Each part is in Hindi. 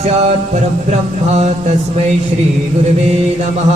साक्षात् परब्रह्म तस्मै श्री गुरवे नमः।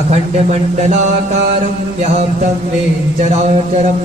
अखण्डमण्डलाकारं व्याप्तं येन चराचरं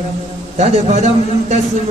तत्पदं तस्मै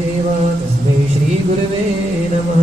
देव तस्मै श्री गुरवे नमः।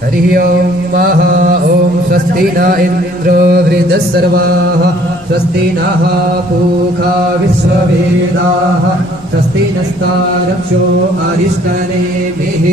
हरि ओम महा ओम स्वस्ति न इंद्रो वृद्धस्सर्वाः स्वस्ति नः पूषा विश्ववेदाः स्वस्ति नस्तारक्षो अरिष्टनेमिः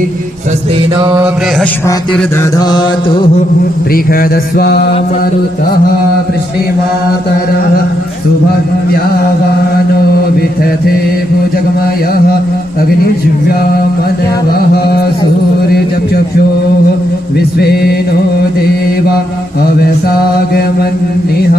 स्वस्ति नो बृहस्पतिर्दधातु बृहदस्वा मरुतः वृष्टिमातरः शुभं व्यावानो विदधते भुजगमयः अग्निजिह्वामनवः सूर्यचक्षुः विश्वेनो देवा अवसागमन्निः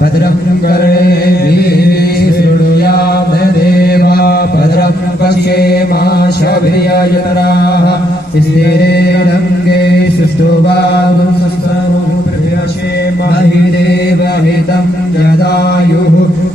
भद्रं कर्णेभिः शृणुयाम देवा भद्रं पश्येमाशभिर्यजत्राः स्थिरैरङ्गे सुष्ठुवागुंसस्तमुपृभ्यशेमहि देवहितं यदायुः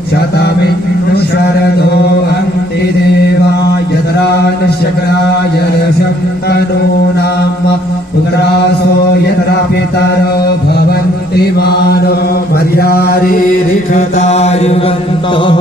शतमिन्नु शरदो अन्ति देवा यद्रानशक्राय शन्तनूनाम् पुत्रासो यत्र पितरो भवन्ति मानो मर्यारीरिषतायुगन्तोः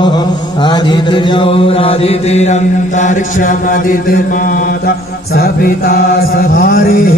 आदित्यौरादितिरन्तरिक्षमदितिर्माता स पिता स भारिः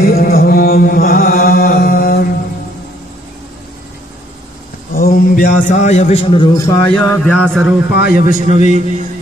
ओम व्यासाय विष्णुरूपाय व्यासरूपाय विष्णवे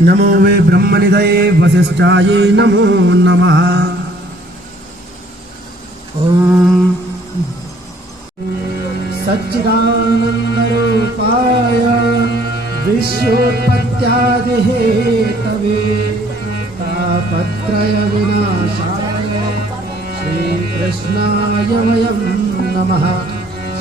नमो वे ब्रह्मनिधये वसिष्ठाय नमो नमः। ओम सच्चिदानन्दरूपाय विश्वोत्पत्त्यादिहेतवे तापत्रयविनाशाय श्रीकृष्णाय वयं नमः।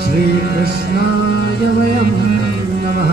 श्री कृष्णाय वयं नमः।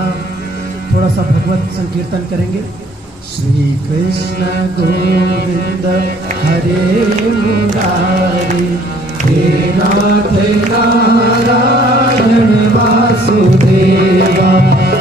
थोड़ा सा भगवत संकीर्तन करेंगे। श्री कृष्ण गोविंद हरे मुरारी हे नाथ नारायण वासुदेवा।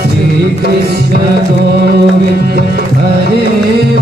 श्री कृष्ण गोविंद हरे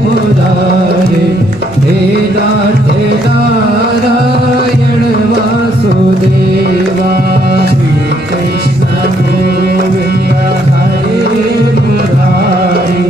मुरारी हे नाथ नारायण वासुदेवा। कृष्ण गोविंद हरे मुरारी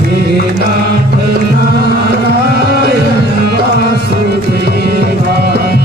हे नाथ नारायण वासुदेवा।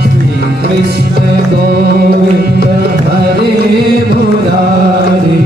श्री कृष्ण गोविंद हरे मुरारी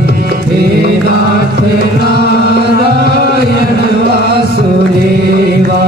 हे नाथ नारायण वासुदेवा।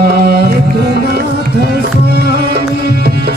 एकनाथ स्वामी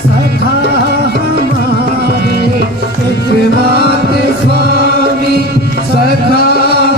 सखा हमारे एकनाथ स्वामी सखा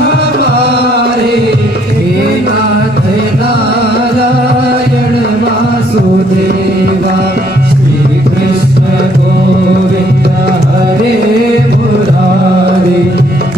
हमारे हे नाथ नारायण वासुदेवा। श्री कृष्ण गोविंद हरे मुरारी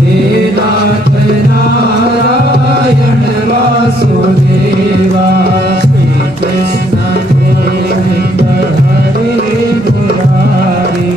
हे नाथ नारायण वासुदेवा। श्री कृष्ण गोविंद हरे मुरारी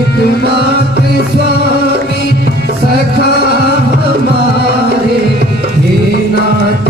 एकनाथ स्वामी सखा हमारे हे नाथ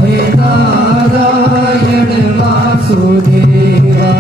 नारायण वासुदेवा।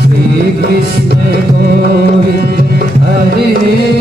श्री कृष्ण गोविंद हरे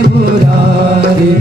मुरारी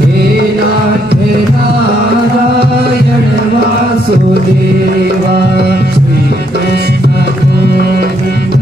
हे नाथ नारायण वासुदेवा। श्री कृष्ण गोविंद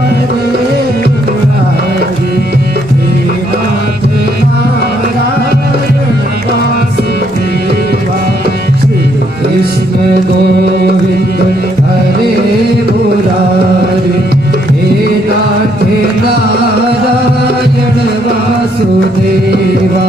हरे मुरारी कृष्ण गोविंद हरे मुरारी हे नाथ नारायण वासुदेवा।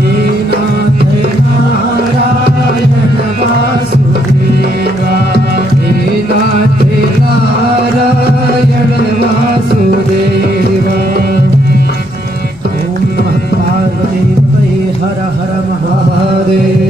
हे नाथ नारायण वासुदेवा। हे नाथ नारायण वासुदेवा। ओम नमः पार्वती हर हर महादेव।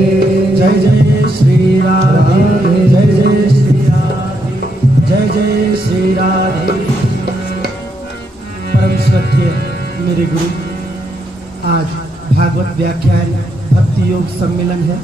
जय जय श्री राधे जय जय श्री राधे जय जय श्री राधे। मेरे गुरु, आज भागवत व्याख्यान भक्ति योग सम्मेलन है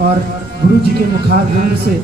और गुरु जी के मुखारविंद से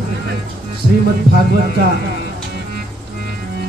श्रीमद् भागवत का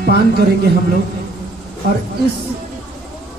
पान करेंगे हम लोग। और इस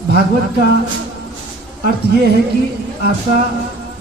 भागवत का अर्थ ये है कि आपका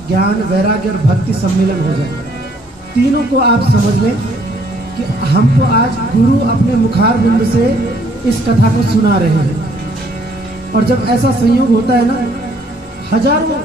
ज्ञान, वैराग्य और भक्ति सम्मेलन हो जाए। तीनों को आप समझ लें कि हमको आज गुरु अपने मुखारविंद से इस कथा को सुना रहे हैं। और जब ऐसा संयोग होता है ना, हजारों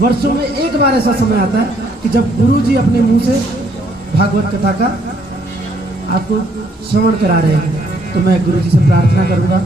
वर्षों में एक बार ऐसा समय आता है कि जब गुरु जी अपने मुंह से भागवत कथा का आपको श्रवण करा रहे हैं। तो मैं गुरु जी से प्रार्थना करूंगा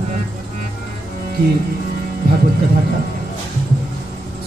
कि भागवत कथा का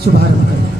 शुभारंभ करें।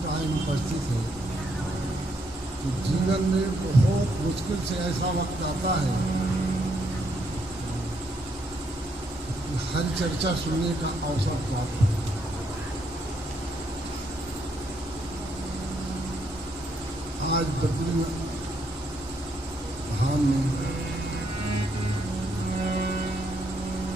टाइम उपस्थित है कि जीवन में बहुत मुश्किल से ऐसा वक्त आता है कि हर चर्चा सुनने का अवसर प्राप्त है। आज बद्री धाम में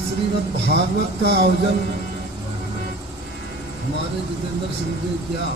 श्रीमद् भागवत का आयोजन हमारे जितेंद्र सिंह जी किया।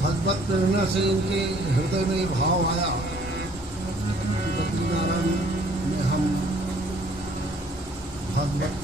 भगवत प्रेरणा से इनके हृदय में भाव आया कि बद्रीनारायण में हम भगवत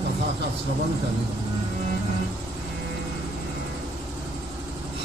कथा का श्रवण करें।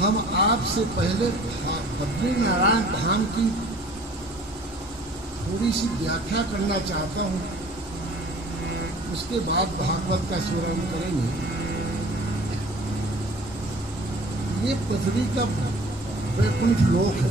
हम आपसे पहले बद्रीनारायण धाम की थोड़ी सी व्याख्या करना चाहता हूँ, उसके बाद भागवत का स्मरण करेंगे। ये पृथ्वी का वैकुंठ लोक है।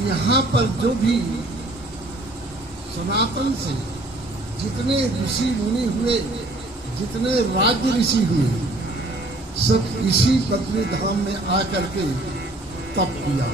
यहाँ पर जो भी सनातन से जितने ऋषि मुनि हुए, जितने राज्य ऋषि हुए, सब इसी बद्री धाम में आकर के तप किया।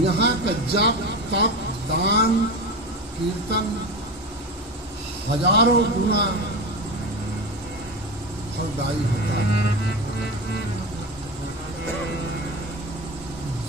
यहाँ का जप, तप, दान, कीर्तन हजारों गुना फलदायी होता है।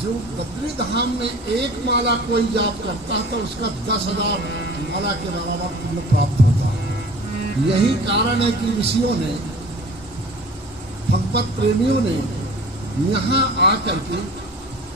जो बद्री धाम में एक माला कोई जाप करता है तो उसका 10,000 माला के बराबर पुण्य प्राप्त होता है। यही कारण है कि ऋषियों ने, भगवत प्रेमियों ने यहाँ आकर के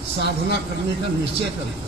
साधना करने का निश्चय कर लिया।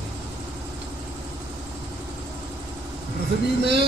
पृथ्वी में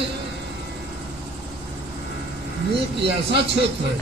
ये एक ऐसा क्षेत्र है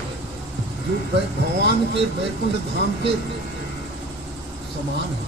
जो भगवान के वैकुंठ धाम के समान है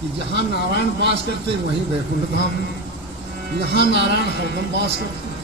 कि जहाँ नारायण वास करते वहीं वैकुंठ धाम है। यहाँ नारायण हरदम वास करते हैं।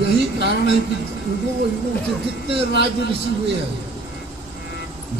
यही कारण है कि युगों युगों से जितने राज्य ऋषि हुए हैं,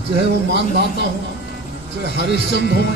चाहे वो मानधाता हो, चाहे हरिश्चंद्र हो,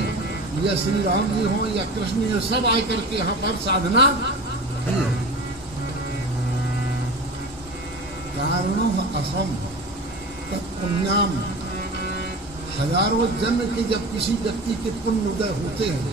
या श्री राम जी हो, या कृष्ण जी, सब आए करके यहाँ पर साधना की। कारणों असम तत्पुण्याम, हजारों जन्म के जब किसी व्यक्ति के पुण्य उदय होते हैं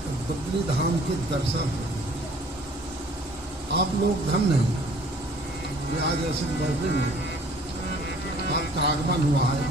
तो बद्री धाम के दर्शन। आप लोग धन्य हैं कि आज ऐसे बद्री में आपका आगमन हुआ है।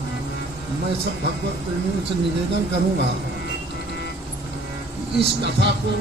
मैं सब भगवत प्रेमियों से निवेदन करूंगा इस कथा को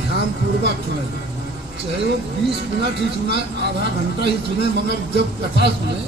ध्यान पूर्वक सुनें। चाहे वो 20 मिनट ही सुनाए, आधा घंटा ही सुने, मगर जब कथा सुने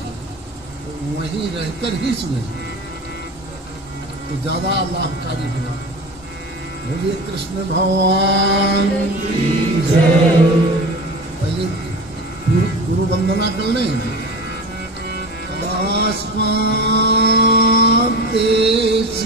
तो वहीं रहकर ही सुने तो ज्यादा लाभकारी होगा। बोलिए कृष्ण भगवान की जय। पहले गुरु वंदना कर लें। देश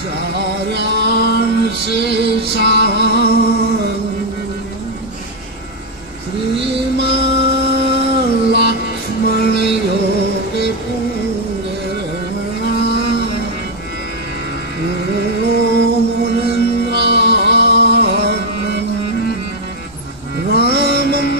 चार्याण शेषान श्रीमान लक्ष्मण योग पुंगरणा रामं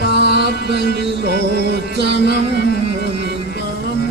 पापविलोचनं मुनिवरं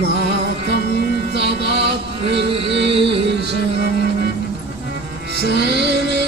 नाथं सदा प्रेषणं शयने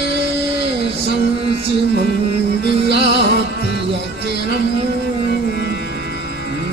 संसिमन्दियाति अचिरं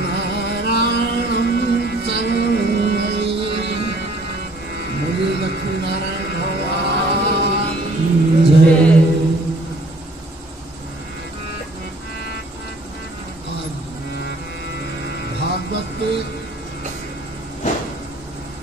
नारायणं शरणं बोले लक्ष्मी नारायण भगवान जय। भागवत के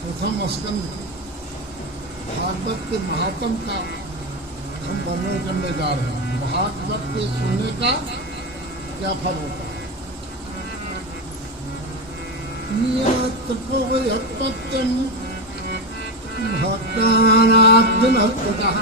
प्रथम स्कंद भागवत के महात्म का हम वर्णन करने जा रहे हैं। भागवत के सुनने का क्या फल होता है। नियतपोयत्पत्यं भक्तानाद्नर्तकः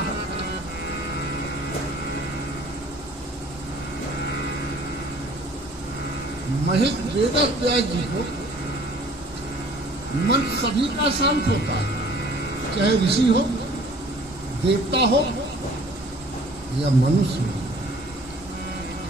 महित वेदव्यास जी को मन सभी का शांत होता है, चाहे ऋषि हो, देवता हो या मनुष्य हो।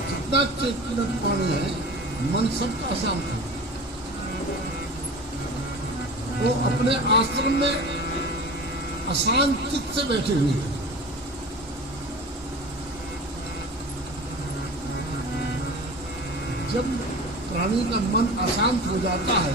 जितना चेतन प्राणी है मन सबका शांत है। वो अपने आश्रम में अशांत चित्त से बैठे हुए हैं। जब प्राणी का मन अशांत हो जाता है,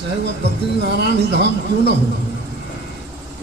चाहे वह बद्रीनारायण ही धाम क्यों न हो,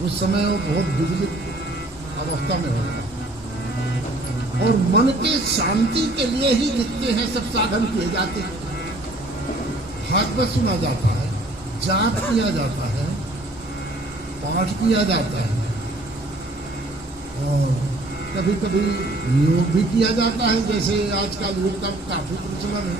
उस समय वो बहुत विचलित अवस्था में होता है। और मन के शांति के लिए ही जितने हैं सब साधन किए जाते हैं। भागवत सुना जाता है, जाप किया जाता है, पाठ किया जाता है, और कभी कभी योग भी किया जाता है, जैसे आजकल योग का काफी प्रचलन है।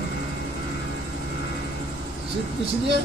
सिर्फ इसलिए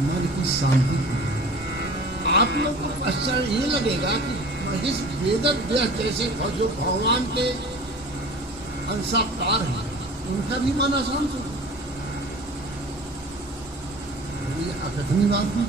मन की शांति। आप लोग को आश्चर्य ये लगेगा कि महिष वेदव्यास जैसे जो भगवान के अंशावतार हैं, उनका भी मन अशांत हो। ये अकथनीय बात भी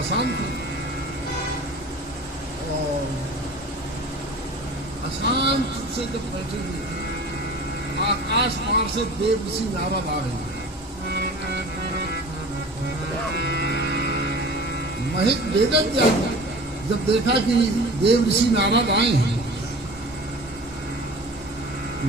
अशांत है। और अशांत से जब बैठेंगे, आकाश पार से देव ऋषि नारद आ रहे हैं। महित वेदव्यास जब देखा कि देव ऋषि नारद आए हैं,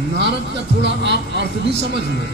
नारद का थोड़ा आप अर्थ भी समझ लो।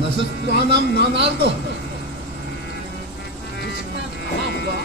नशस्त्वानाम नानार्दो, जिसका कहा हुआ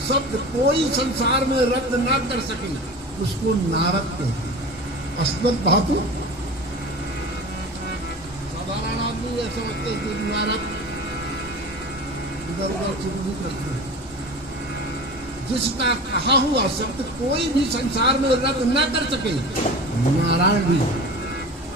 शब्द कोई संसार में रद्द ना कर सके, उसको नारद कहते। अस्मत् धातु साधारण आदमी ये समझते हैं कि नारद इधर उधर चुगली करते हैं। जिसका कहा हुआ शब्द कोई भी संसार में रद्द न कर सके, नारायण भी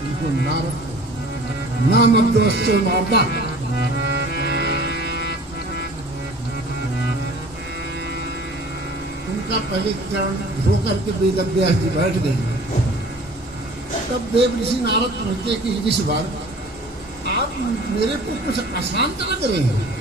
उनको नारद नामद्रश्य माता। उनका पहले चरण धो करके वेदव्यास जी बैठ गए। तब देव ऋषि नारद पूछते कि इस बार आप मेरे को कुछ अशांत लग रहे हैं।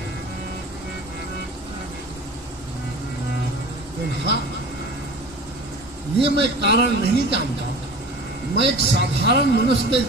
हाँ, ये मैं कारण नहीं जानता। मैं एक साधारण मनुष्य के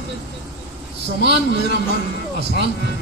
समान मेरा मन अशांत है।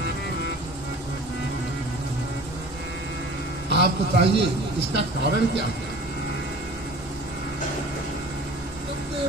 आप बताइए इसका कारण क्या है।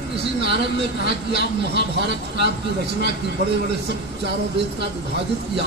ऋषि नारद ने कहा कि आप महाभारत काव्य की रचना की, बड़े बड़े सब चारों वेद का विभाजित किया,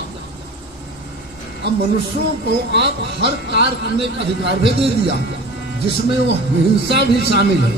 अब मनुष्यों को आप हर कार्य करने का अधिकार भी दे दिया जिसमें वो हिंसा भी शामिल है,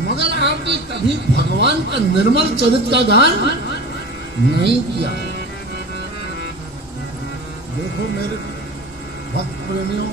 मगर आपने कभी भगवान का निर्मल चरित्र का गान नहीं किया। देखो मेरे भक्त प्रेमियों,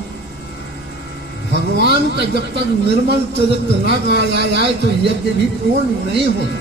भगवान का जब तक निर्मल चरित्र न गाया जाए तो यज्ञ भी पूर्ण नहीं होता।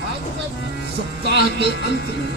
भागवत सप्ताह के अंत में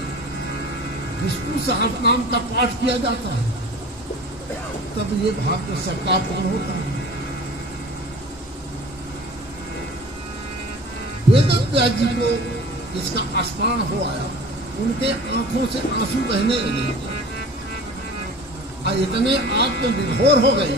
विष्णु सहस्रनाम का पाठ किया जाता है, तब ये भागवत सप्ताह पूर्ण होता है। वेदव्यास जी को इसका स्मरण हो आया, उनके आंखों से आंसू बहने लगे और इतने आत्म विभोर हो गए।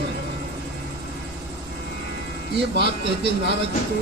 ये बात कहते नारद जी को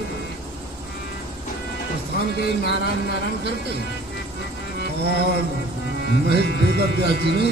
प्रस्थान गए नारायण नारायण करके, और महेश वेदव्यास जी ने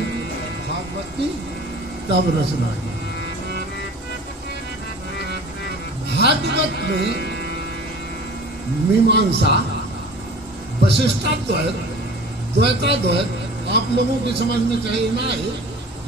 भागवत की तब रचना की। भागवत में मीमांसा, वशिष्ठाद्वैत, द्वैताद्वैत आप लोगों की समझ में चाहिए ना है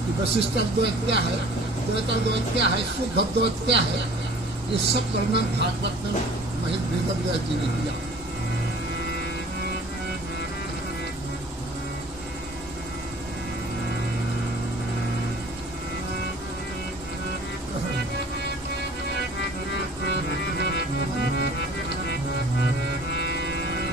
कि वशिष्ठाद्वैत क्या है, द्वैताद्वैत क्या है, शुद्ध अद्वैत क्या है, ये सब वर्णन भागवत में महेश वेदव्यास जी ने किया।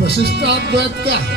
वशिष्ठाद्वैत क्या है?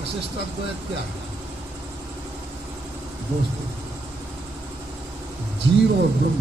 वशिष्ठाद्वैत क्या है? दोस्तों, जीव और ब्रह्म,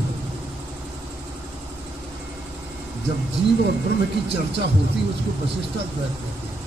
जब जीव और ब्रह्म की चर्चा होती है उसको वशिष्ठाद्वैत कहते हैं,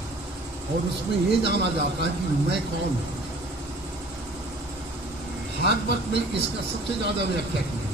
और उसमें ये जाना जाता है कि मैं कौन हूं। भागवत में इसका सबसे ज्यादा व्याख्या की है।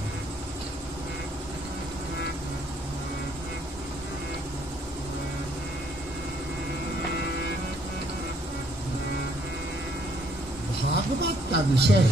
भागवत का विषय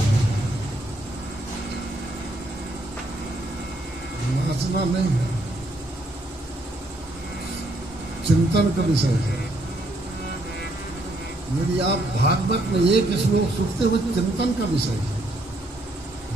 नाचना नहीं है, चिंतन का विषय है। यदि आप भागवत में एक श्लोक सुनते हुए चिंतन का विषय है।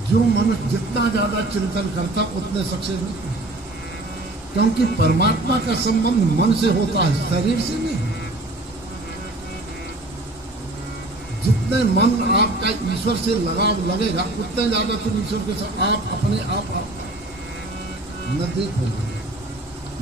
जो मनुष्य जितना ज्यादा चिंतन करता उतने सक्सेस होते हैं, क्योंकि परमात्मा का संबंध मन से होता है, शरीर से नहीं। जितने मन आपका ईश्वर से लगाव लगेगा उतने ज्यादा तुम ईश्वर के साथ आप अपने आप नजदीक होगा।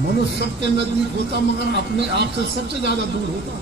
मनुष्य सबके नजदीक होता मगर अपने आप से सबसे ज्यादा दूर होता।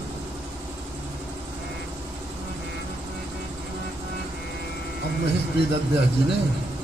अब महेश वेदव्यास जी ने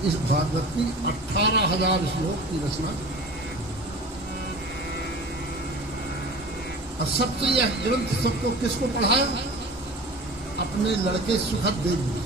इस भागवत की 18,000 श्लोक की रचना की। और सबसे यह ग्रंथ सबको किसको पढ़ाया? अपने लड़के सुखदेव जी।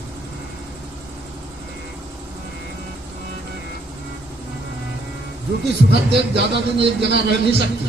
जो कि सुखदेव ज्यादा दिन एक जगह रह नहीं सकते,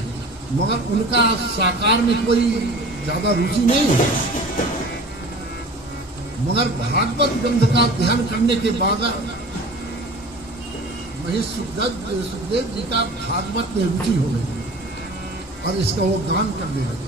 मगर उनका साकार में कोई ज्यादा रुचि नहीं है। मगर भागवत ग्रंथ का ध्यान करने के बाद महेश सुखदेव जी का भागवत में रुचि हो गई और इसका वो गान करने लगे।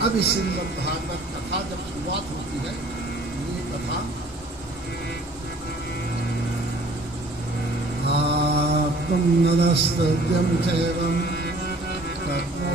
अब इस सुंदर भागवत कथा जब शुरुआत होती है, ये कथा पुण्यदस्तम चैवम तत्मोदितांगदः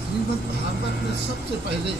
श्रीमद् भागवत में सबसे पहले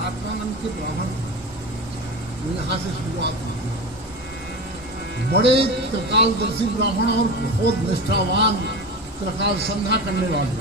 आत्मानंद के ब्राह्मण यहाँ से शुरुआत हुई। बड़े त्रिकालदर्शी ब्राह्मण और बहुत निष्ठावान त्रिकाल संध्या करने वाले,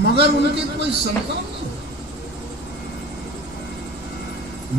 मगर उनके कोई संतान नहीं।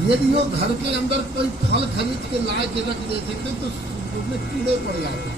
यदि वो घर के अंदर कोई फल खरीद के ला के रख देते थे तो उसमें कीड़े पड़ जाते।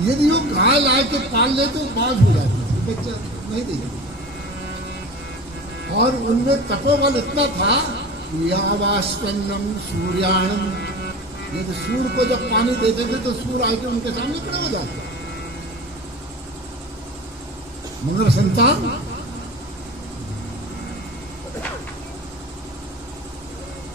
यदि वो गाय ला के पाल ले तो बाज हो जाती थी, बच्चा नहीं देगी। और उनमें तपोबल इतना था, यावास्पन्नम सूर्याणम, यदि सूर्य को जब पानी देते थे तो सूर्य आके उनके सामने खड़ा हो जाता। मगर संतान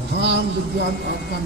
महान विद्वान आत्मा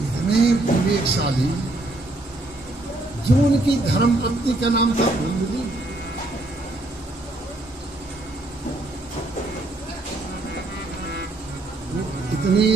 इतने विवेकशाली, जो उनकी धर्म पत्नी का नाम था कुंडली, इतनी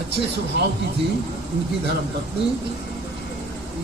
अच्छे स्वभाव की थी उनकी धर्म पत्नी।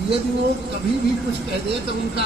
यदि वो कभी भी कुछ कह दे तो उनका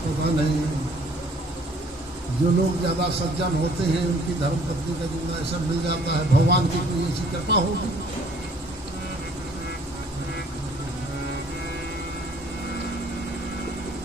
पता नहीं, जो लोग ज्यादा सज्जन होते हैं उनकी धर्म पत्नी का जो ऐसा मिल जाता है, भगवान की कोई ऐसी कृपा होगी।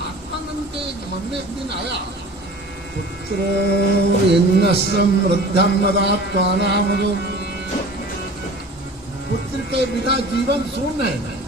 आत्मानंद के मन में एक दिन आया, पुत्रो यन्न समृद्धम नदात्मानाम, पुत्र के बिना जीवन शून्य है।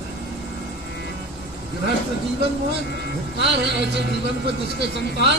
गृहस्थ जीवन में धिक्कार है ऐसे जीवन को जिसके संतान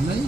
नहीं।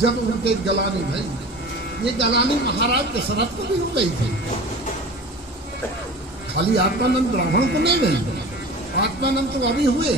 जब उनके गलानी भाई, ये गलानी महाराज दशरथ को भी हो गई थी, खाली आत्मानंद ब्राह्मण को नहीं गई। आत्मानंद तो अभी हुए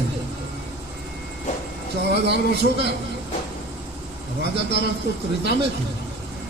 4000 वर्ष हो गए। राजा दशरथ तो त्रेता में थे,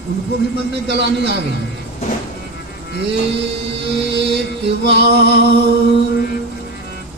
उनको भी मन में गलानी आ गई। एक बार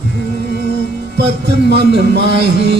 भूपत मन माही,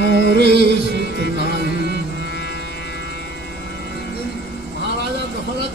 मोरे सुत नाही। महाराजा दशरथ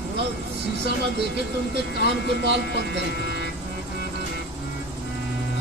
थोड़ा शीशा में देखे तो उनके कान के बाल पक गए थे।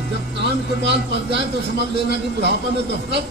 जब कान के बाल पक जाए तो समझ लेना कि बुढ़ापा ने दशरथ,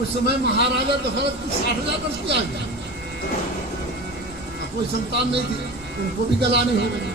उस समय महाराजा दशरथ की 60,000 वर्ष की आ गया, कोई संतान नहीं थी, उनको भी गलानी हो गई।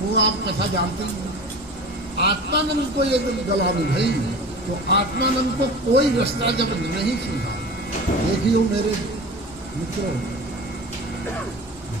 वो आप कथा जानते हैं। आत्मानंद को ये जब गलानी भई तो आत्मानंद को कोई रास्ता जब नहीं सुना। देखियो मेरे मित्रों,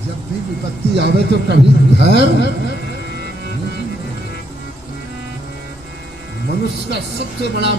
जब भी विपत्ति आवे तो कभी धैर्य, मनुष्य का सबसे बड़ा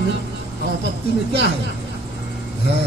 आपत्ति में क्या है?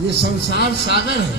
ये संसार सागर है।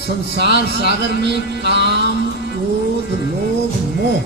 संसार सागर में काम, क्रोध, लोभ, मोह,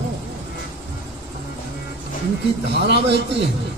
इनकी धारा बहती है।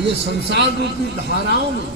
ये संसार रूपी धाराओं में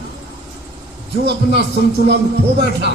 जो अपना संतुलन खो बैठा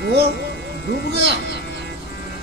वो डूब गया।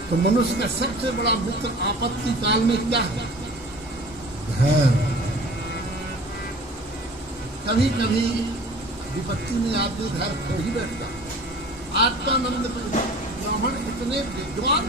तो मनुष्य का सबसे बड़ा मित्र आपत्ति काल में क्या है? धैर्य। कभी कभी विपत्ति में आदमी धैर्य खो ही बैठता। आत्मानंद ब्राह्मण इतने विद्वान,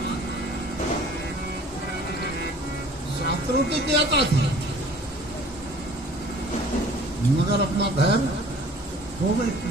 शास्त्रों की ज्ञाता थी, मगर अपना धैर्य खो बैठे।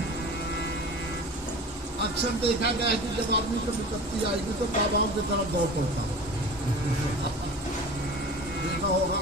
अक्सर देखा गया है कि जब आदमी को विपत्ति आएगी तो बाबाओं की तरफ दौड़ पड़ता है। देखा होगा,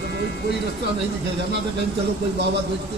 जब कोई रास्ता नहीं दिखेगा ना तो कहीं चलो कोई बाबा देखते।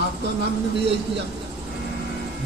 आपका नाम ने भी यही किया,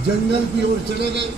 जंगल की ओर चले गए।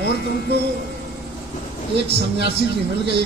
और तुमको एक सन्यासी जी मिल गए,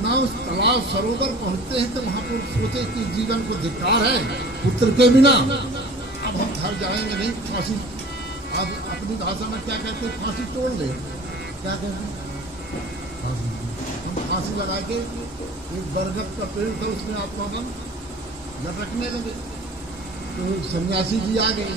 ना उस तालाब सरोवर पहुंचते हैं तो वहां पर सोचे कि जीवन को धिक्कार है, पुत्र के बिना अब हम घर जाएंगे नहीं, फांसी। अब अपनी भाषा में क्या कहते हैं? फांसी तोड़ ले। क्या कहते हैं? हम फांसी लगा के, एक बरगद का पेड़ था उसमें आत्मानंद लटकने लगे। तो सन्यासी जी आ गए,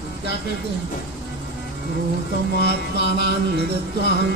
तो क्या कहते हैं? क्रोतम आत्मानां निरत्वान्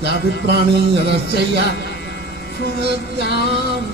क्या विप्राणी रसैया सुविद्याम।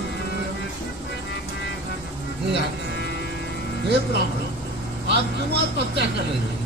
हे ब्राह्मण, आप क्यों आत्महत्या कर रहे हैं?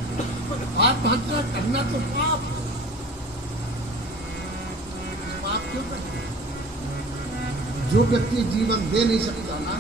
आत्महत्या करना तो पाप है। पाप क्यों करते हैं? जो व्यक्ति जीवन दे नहीं सकता ना,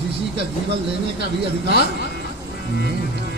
किसी का जीवन लेने का भी अधिकार नहीं है।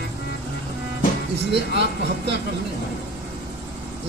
इसलिए आत्महत्या करने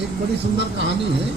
एक बड़ी सुंदर कहानी है।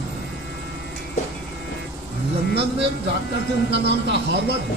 लंदन में डॉक्टर थे, उनका नाम था हार्वर्ड।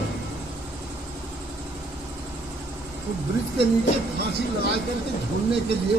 तो ब्रिज के नीचे फांसी लगा करके झूलने के लिए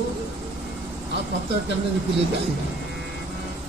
आत्महत्या करने के लिए गए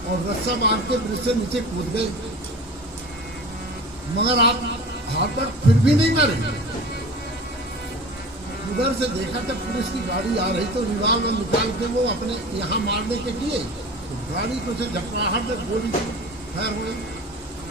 और रस्सा मार के ब्रिज से नीचे कूद गए। मगर आप हार्वर्ड फिर भी नहीं मरे। उधर से देखा जब पुलिस की गाड़ी आ रही तो रिवाल्वर निकाल के वो अपने यहाँ मारने के लिए तो गाड़ी को से झपराहट में गोली फायर हो गई।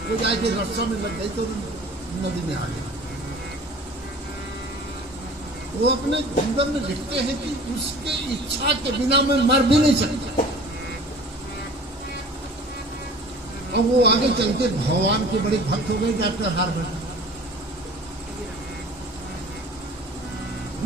वो जाके रस्सा में लग गई तो नदी में आ गया। वो अपने जीवन में लिखते हैं कि उसके इच्छा के बिना मैं मर भी नहीं सकता। और वो आगे चल के भगवान के बड़े भक्त हो गए डॉक्टर हार्वर्ड।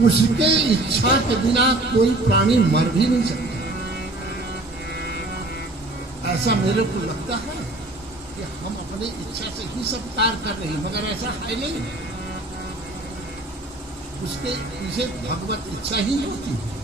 उसके इच्छा के बिना कोई प्राणी मर भी नहीं सकता। ऐसा मेरे को लगता है कि हम अपनी इच्छा से ही सब कार्य कर रहे हैं, मगर ऐसा है नहीं। उसके पीछे भगवत इच्छा ही होती है।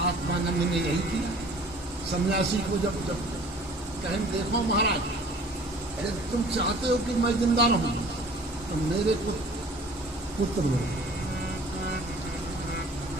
आत्मानंद ने यही किया। सन्यासी को जब कहें देखो महाराज, अगर तुम चाहते हो कि मैं जिंदा रहूं तो मेरे को पुत्र लो।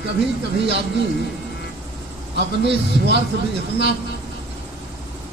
कभी कभी आदमी अपने स्वार्थ में इतना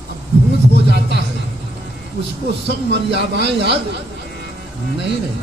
अभूत हो जाता है, उसको सब मर्यादाएं याद नहीं रही।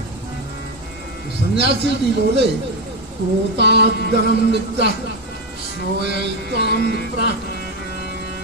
तो सन्यासी जी बोले, क्रोतादरम नित्य श्रोयताम मित्रा।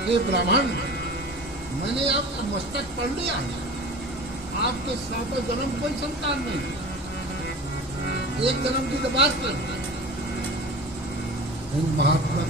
हे ब्राह्मण, मैंने आपका मस्तक पढ़ लिया है। आपके 7 जन्म कोई संतान नहीं, एक जन्म की तो बात कर। महात्मा,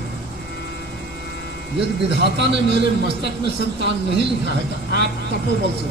यदि विधाता ने मेरे मस्तक में संतान नहीं लिखा है तो आप तपोबल से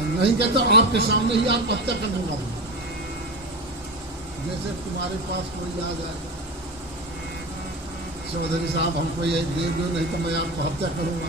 नहीं कहते, आपके सामने ही आप हत्या कर दूंगा। जैसे तुम्हारे पास कोई आ जाए, चौधरी साहब हमको ये दे दो नहीं तो मैं आपको हत्या करूंगा।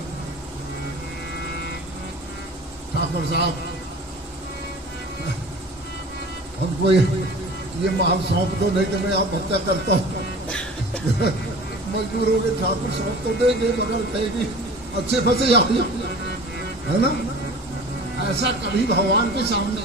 ठाकुर साहब हमको ये माल सौंप दो नहीं तो मैं आप हत्या करता हूँ। मजबूर हो गए, ठाकुर सौंप तो देंगे मगर कहेगी अच्छे फंसे आप, है ना। ऐसा कभी भगवान के सामने,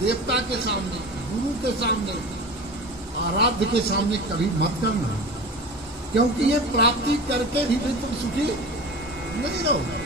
देवता के सामने, गुरु के सामने, आराध्य के सामने कभी मत करना, क्योंकि ये प्राप्ति करके भी तुम सुखी नहीं रहोगे।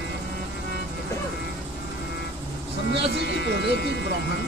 सन्यासी जी बोले कि ब्राह्मण,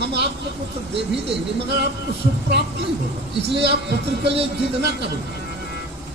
हम आपको पुत्र दे भी देंगे मगर आपको सुख प्राप्त नहीं होगा, इसलिए आप पुत्र के लिए जिद न करो,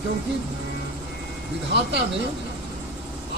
क्योंकि विधाता ने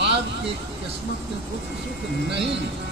आपके किस्मत में पुत्र सुख नहीं लिया।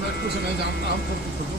मैं कुछ नहीं जानता, हमको पुत्र दो।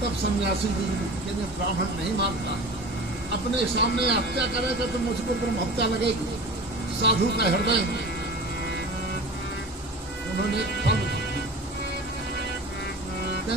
तब सन्यासी जी ने ब्राह्मण नहीं मानता, अपने सामने हत्या करेगा तो मुझको ब्रह्म हत्या लगेगी। साधु का हृदय, उन्होंने फल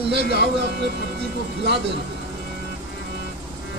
ले जाओ, अपने पति को खिला देना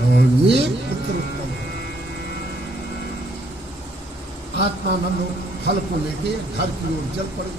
और ये पुत्र उत्पन्न। आत्मानंद फल को लेके घर की ओर चल पड़े।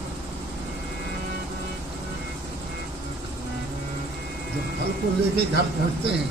जब फल को लेके घर पहुंचते हैं,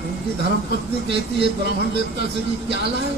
उनकी धर्मपत्नी कहती है ब्राह्मण देवता से कि क्या लाए?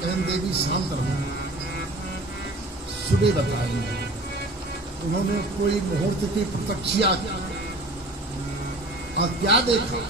कहन देवी शांत रहो, सुबह बताएंगे। उन्होंने कोई मुहूर्त की प्रतीक्षा की और क्या देखा,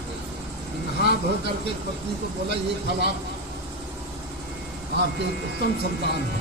नहा धो करके पत्नी को बोला ये फल आपके उत्तम संतान है।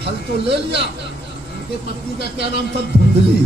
फल तो ले लिया, उनके पत्नी का क्या नाम था? धुंधली।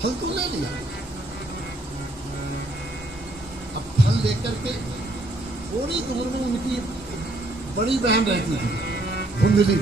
फल तो ले लिया, अब फल लेकर के थोड़ी दूर में उनकी बड़ी बहन रहती थी धुंधली,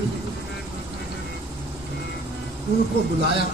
उनको बुलाया।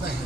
बहन,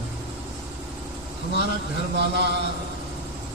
हमारा घर वाला,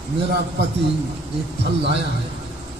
मेरा पति एक फल लाया है,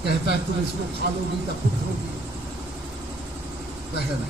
कहता है तुम इसको खा लोगी तो पुत्र होगी। बहन,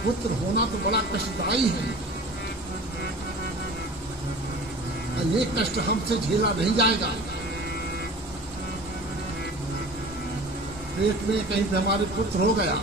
पुत्र होना तो बड़ा कष्टदायी है, और ये कष्ट हमसे झेला नहीं जाएगा। पेट में कहीं पे हमारे पुत्र हो गया,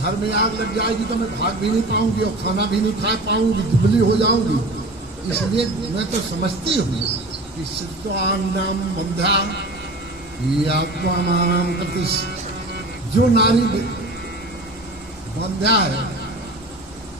घर में आग लग जाएगी तो मैं भाग भी नहीं पाऊंगी और खाना भी नहीं खा पाऊंगी, दुबली हो जाऊंगी। इसलिए मैं तो समझती हूँ कि शिल्पांडम बंध्या आत्मानाम करती, जो नारी बंध्या है,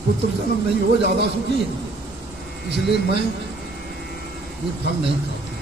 पुत्र जन्म नहीं हो ज्यादा सुखी है, इसलिए मैं ये फल नहीं खाती।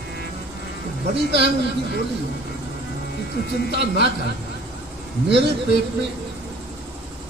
तो बड़ी बहन उनकी बोली कि तू चिंता ना कर, मेरे पेट में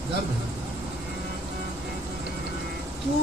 गर्भ है, तू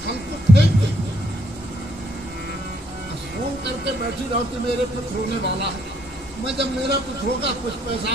फल को फेंक दे, सोच करके बैठी रहो कि मेरे पुत्र होने वाला है। मैं जब मेरा पुत्र होगा कुछ पैसा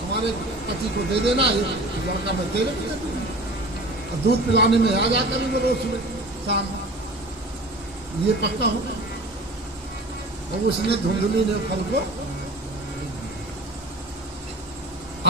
हमारे पति को दे देना, ये लड़का मैं तेरे को दे दूंगा, और दूध पिलाने में आ जा करूंगा रोज सुबह शाम, ये पक्का होगा। और उसने धुंधली ने फल को,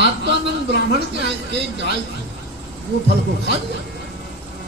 आत्मानंद ब्राह्मण के यहाँ एक गाय थी, वो फल को खा लिया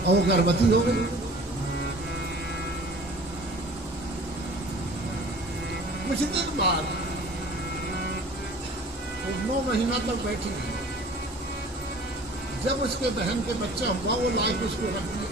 और वो गर्भवती हो गई। कुछ दिन बाद 9 महीना तक बैठी रही, जब उसके बहन के बच्चा हुआ वो लायक उसको रख दिया।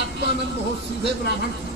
आत्मानंद बहुत सीधे ब्राह्मण थे,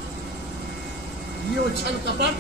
ये उछल कपट,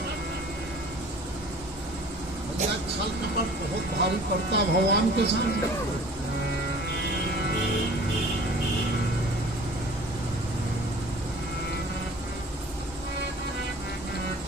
छल कपट बहुत भारी पड़ता भगवान के सामने।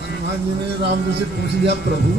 हनुमान जी ने राम जी से पूछ लिया, प्रभु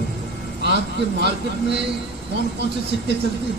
आपके मार्केट में कौन कौन से सिक्के चलते हैं?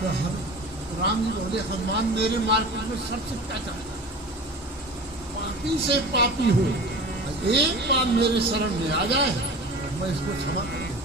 तो राम जी बोले, हनुमान मेरे मार्केट में सब सिक्का चलता है, पापी से पापी हो, एक बार मेरे शरण में आ जाए मैं इसको क्षमा कर देता।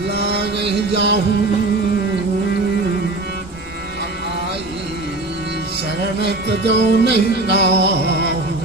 लागे जाहूं शरण तजो नहीं लाहूं।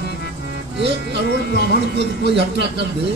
1 करोड़ ब्राह्मण के कोई हत्या कर दे,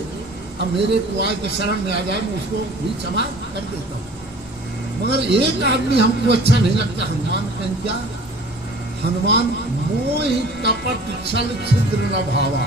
अब मेरे को आए के शरण में आ जाए, मैं उसको भी क्षमा कर देता हूँ। मगर एक आदमी हमको अच्छा नहीं लगता, हनुमान कहें क्या? हनुमान मोहि कपट छल छिद्र न भावा,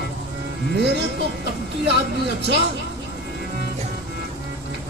मेरे को कपटी आदमी अच्छा,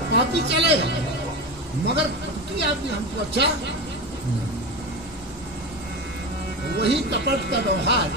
पापी चलेगा, मगर कपटी आदमी हमको अच्छा। वही कपट का व्यवहार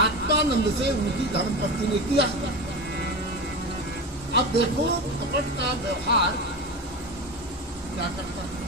आत्मानंद से उनकी धर्मपत्नी ने किया। अब देखो कपट का व्यवहार क्या करता है।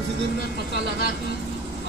उसी दिन में पता लगा कि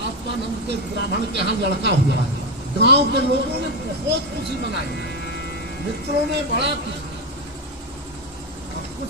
आत्मानंद के ब्राह्मण के यहाँ लड़का हुआ है। गांव के लोगों ने बहुत खुशी मनाई, मित्रों ने बड़ा खुशी। अब कुछ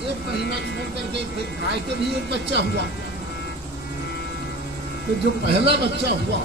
1 महीना छोड़ करके फिर गाय के भी एक बच्चा हुआ। तो जो पहला बच्चा हुआ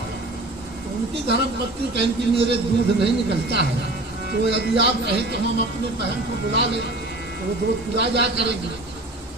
तो उनकी धर्मपत्नी कहें कि मेरे दूध नहीं निकलता है, तो यदि आप कहें तो हम अपने बहन को बुला ले, तो वो दूध पिला जा करेगी।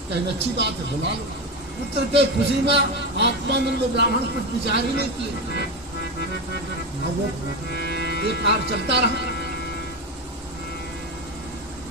कहें अच्छी बात है, बुला लो। पुत्र के खुशी में आत्मानंद ब्राह्मण कुछ विचार ही नहीं किए, और वो एक आर चलता रहा।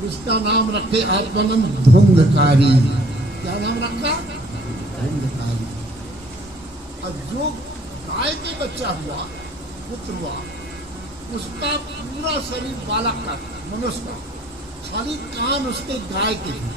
उसका नाम रखे आत्मानंद धुंधकारी। क्या नाम रखा? धुंधकारी। और जो गाय के बच्चा हुआ, पुत्र हुआ, उसका पूरा शरीर बालक का, मनुष्य का, खाली कान उसके गाय के थे,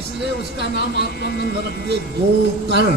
इसलिए उसका नाम आत्मानंद रख दिए गोकर्ण।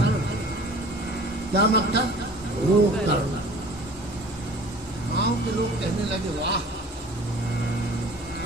क्या नाम था? गोकर्ण। गांव के लोग कहने लगे, वाह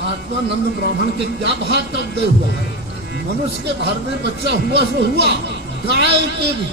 आत्मानंद ब्राह्मण के क्या भाग्य हुआ है, मनुष्य के घर में बच्चा हुआ सो हुआ, गाय के भी।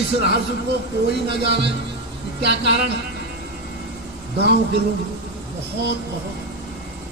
इस रहस्य को कोई न जाने कि क्या कारण है। गांव के लोग बहुत बहुत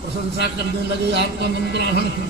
प्रशंसा करने लगे आत्मानंद ब्राह्मण की।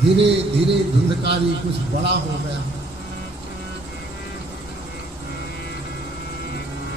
धीरे धीरे धुंधकारी कुछ बड़ा हो गया।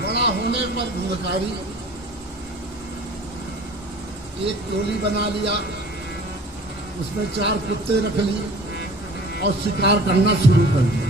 बड़ा होने पर धुंधकारी एक टोली बना लिया, उसमें 4 कुत्ते रख लिए, और शिकार करना शुरू कर दिया।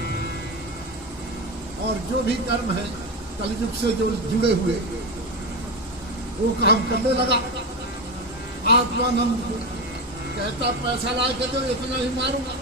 और जो भी कर्म है कलयुग से जो जुड़े हुए वो काम करने लगा। आत्मानंद को कहता पैसा ला के दो इतना ही मारूंगा।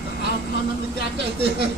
तो आत्मानंद क्या कहते हैं?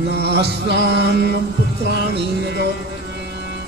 नाश्रान्नम पुत्राणि यदो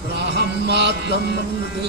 राहम मातम दे।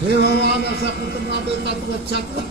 हे भगवान, ऐसा पुत्र ना देता तो अच्छा था।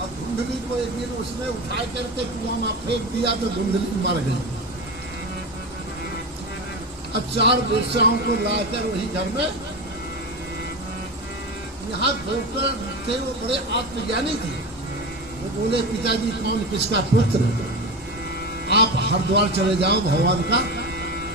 अब धुंधली को एक दिन उसने उठा करके कुआं में फेंक दिया तो धुंधली मर गई। अब 4 वेश्याओं को लाकर वही घर में, यहाँ डॉक्टर थे वो बड़े आत्मज्ञानी थे। वो बोले पिताजी कौन किसका पुत्र? आप हरिद्वार चले जाओ, भगवान का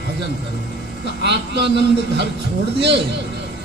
भजन करो। तो आत्मानंद घर छोड़ दिए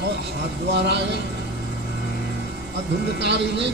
और हरिद्वार आए। और धुंधकारी ने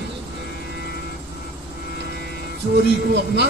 चोरी को अपना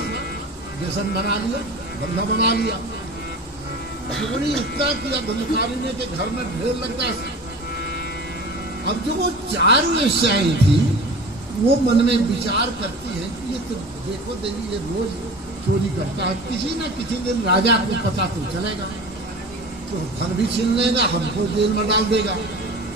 व्यसन बना लिया, धंधा बना लिया। चोरी इतना किया धुंधकारी ने कि घर में ढेर लगता। अब जो वो 4 वेश्याएं थी वो मन में विचार करती हैं कि ये तो देखो देवी ये रोज चोरी करता है, किसी न किसी दिन राजा को पता तो चलेगा तो धन भी छीन लेगा, हमको जेल में डाल देगा।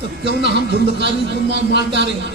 तो क्यों ना हम धुंधकारी को मार डालेंगे।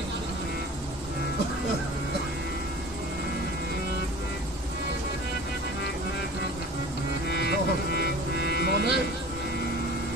उन्होंने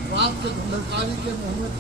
रात के धुंधकारी के मुंह में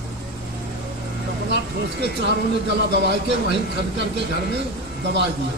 कपड़ा ठोस के चारों ने गला दबा के वहीं खड़ करके घर में दबा दिया।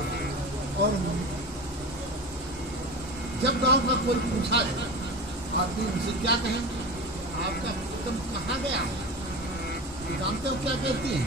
और जब गांव का कोई पूछा है आदमी उनसे क्या कहें, आपका प्रीतम कहाँ गया? जानते हो क्या कहती है?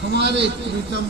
हमारे प्रीतम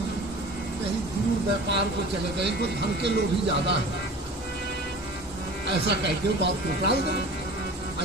कहीं दूर व्यापार को चले गए, इनको धन के लोग ही ज्यादा है। ऐसा कहते हो बात को टाल दो,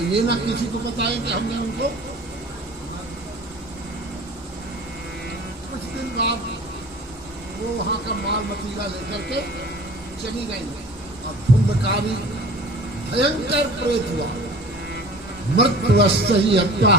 ये ना किसी को बताएं कि हमने उनको। कुछ दिन बाद वो वहां का माल मतीला लेकर के चली गई। अब धुंधकारी भयंकर प्रेत हुआ। मृत्युवश्च ही हत्या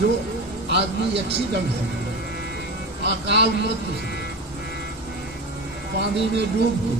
जो आदमी एक्सीडेंट है, अकाल मृत्यु से, पानी में डूब के,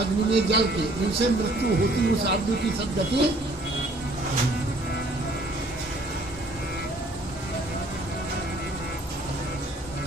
अग्नि में जल के, इनसे मृत्यु होती उस आदमी की सदगति।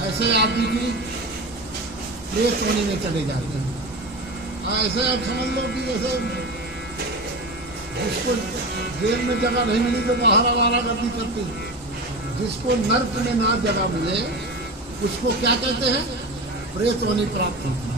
ऐसे आदमी की प्रेत होने में चले जाते हैं। ऐसे आप समझ लो कि जैसे जिसको जेल में जगह नहीं मिली तो बाहर आवारा गर्दी करती, जिसको नर्क में ना जगह मिले उसको क्या कहते हैं? प्रेत होनी प्राप्त होती है।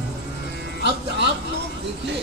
अब आप लोग देखिए,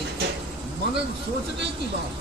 मनन सोचने की बात,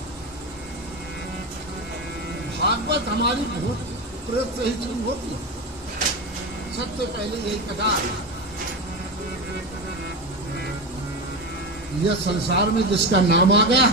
भागवत हमारी भूत प्रेत से ही शुरू होती है। सबसे पहले यही कथा है, यह संसार में जिसका नाम आ गया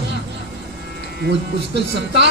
वो उसकी सत्ता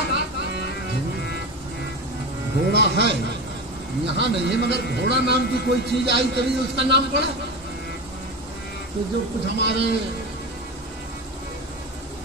घोड़ा है, यहाँ नहीं है। मगर घोड़ा नाम की कोई चीज आई तभी उसका नाम पड़ा। तो जो कुछ हमारे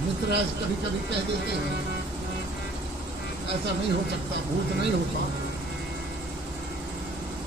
मित्र कभी कभी कह देते हैं ऐसा नहीं हो सकता, भूत नहीं होता।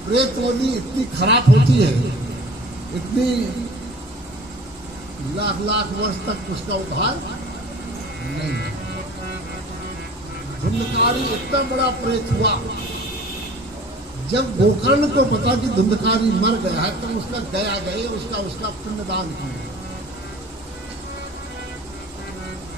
प्रेत होनी इतनी खराब होती है, इतनी लाख लाख वर्ष तक उसका उद्धार नहीं। धुंधकारी इतना बड़ा प्रेत हुआ, जब गोकर्ण को पता कि धुंधकारी मर गया है तो उसका गया गए उसका पिंडदान किया।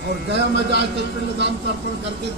और गया में जाके पिंडदान तर्पण करके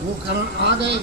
गोकर्ण आ गए।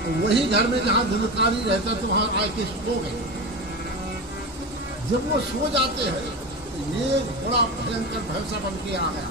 तो वही घर में जहां धुंधकारी रहता तो वहां आके सो गए। जब वो सो जाते हैं तो ये बड़ा भयंकर भैंसा बन के आ गया।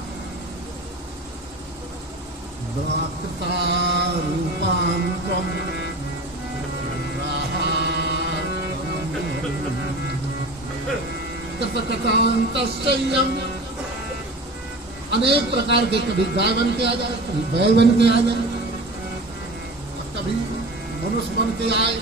अनेक प्रकार के, कभी गाय बन के आ जाए, कभी बैल बन के आ जाए, कभी मनुष्य बन के आए।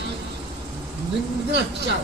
निंद्रक्षर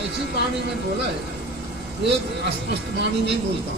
ऐसी वाणी में बोला है, एक स्पष्ट वाणी नहीं बोलता,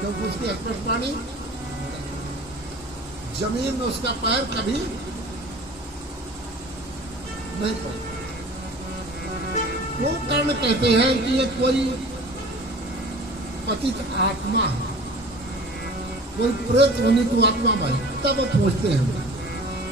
क्योंकि उसकी स्पष्ट वाणी जमीन में उसका पैर कभी नहीं पहुंचा। वो कर्ण कहते हैं कि ये कोई पतित आत्मा है, कोई प्रेत होने को आत्मा भाई। तब वो पूछते हैं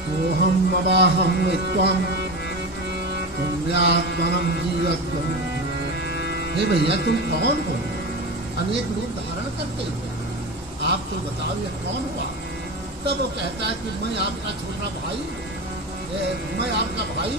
तो हम अबाहम त्वम पुण्यात्मनम जीवत्वम। हे भैया तुम कौन हो? अनेक रूप धारण करते हो, आप तो बताओ ये कौन हुआ? तब वो कहता है कि मैं आपका छोटा भाई, मैं आपका भाई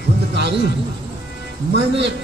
धुंधकारी हूँ। मैंने एक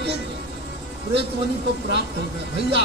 प्रेतवनी को प्राप्त हो गया। भैया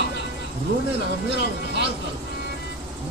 रोने लगा, मेरा उद्धार करो।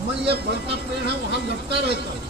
मैं ये बड़का पेड़ है वहां लटका रहता हूँ,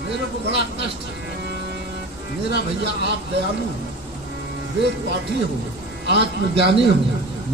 मेरे को बड़ा कष्ट है। मेरा भैया आप दयालु हो, वेद पाठी हो, आत्मज्ञानी हो,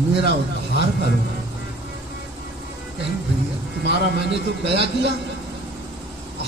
मेरा उद्धार करो। कहीं भैया तुम्हारा मैंने तो दया किया,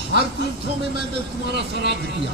हर तीर्थों में मैंने तुम्हारा श्राद्ध किया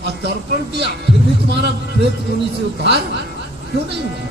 और तर्पण किया, फिर भी तुम्हारा प्रेत होने से उद्धार क्यों नहीं हुआ?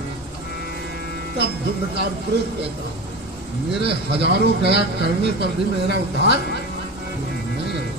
तब धुंधकार प्रेत कहता मेरे हजारों गया करने पर भी मेरा उद्धार नहीं हुआ।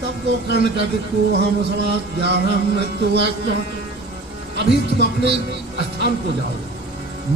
तब वो कर्ण कहते को हम समाज ज्ञान मृत्यु, अभी तुम अपने स्थान को जाओ,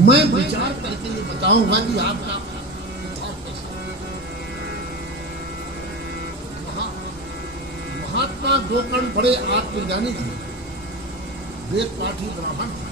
मैं विचार करके ये बताऊंगा कि आपका उद्धार कैसे। महात्मा गोकर्ण बड़े आत्मज्ञानी थे, वेद पाठी ब्राह्मण थे।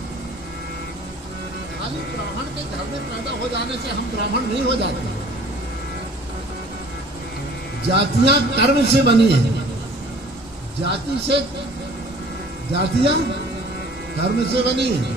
खाली ब्राह्मण के घर में पैदा हो जाने से हम ब्राह्मण नहीं हो जाते। जातियां कर्म से बनी है, जाति से जातियां कर्म से बनी है।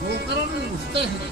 गोकर्ण उठते हैं,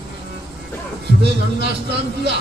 सुबह गंगा स्नान किया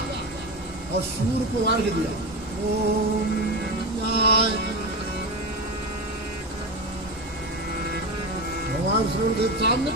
और सूर्य को अर्घ्य दिया। ओम न्याय भगवान सूर्य के सामने,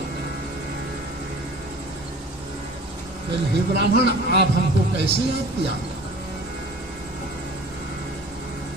हे ब्राह्मण आप हमको कैसे याद किया?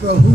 प्रभु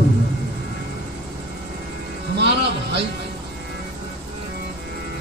हमारा भाई,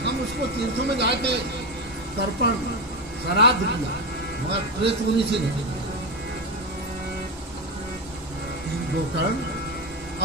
हम उसको तीर्थों में जाके तर्पण श्राद्ध किया, मगर प्रेत मुनि से नहीं। गोकर्ण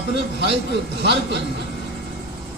अपने भाई के उद्धार के लिए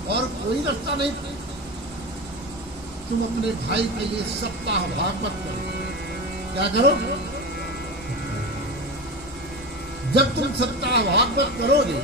और कोई रास्ता नहीं, तुम अपने भाई के लिए सप्ताह भागवत करो। क्या करो? जब तुम सप्ताह भागवत करोगे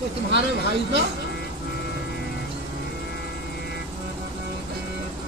तो तुम्हारे भाई का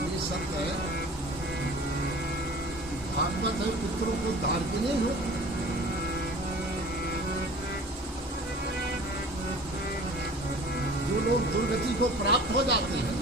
ये सत्य है, भागवत है, पुत्रों को उद्धार के लिए हो। जो लोग दुर्गति को प्राप्त हो जाते हैं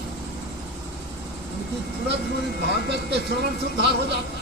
उनकी तुरंत भागवत के श्रवण से उद्धार हो जाता है।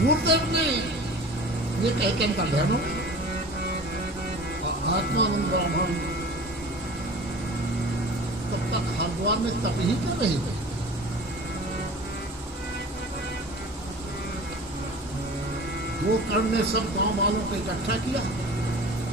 सूर्यदेव ने ये कहकर इनका ध्यान, आत्मानंद ब्राह्मण तब तक हरिद्वार में तप ही कर रहे थे। गोकर्ण ने सब गांव वालों को इकट्ठा किया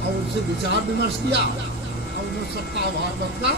और उनसे विचार विमर्श किया और उन्होंने सप्ताह भागवत का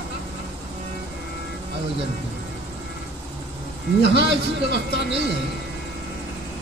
आयोजन किया। यहाँ ऐसी व्यवस्था नहीं है।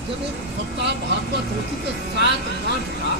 जब एक सप्ताह भागवत होती तो 7 गांठ का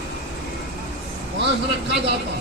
बांस रखा जाता,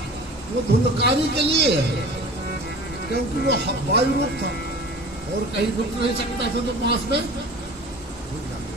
वो धुंधकारी के लिए है, क्योंकि वो वायु रूप था और कहीं रुक नहीं सकता था, तो बांस में रुक जाता।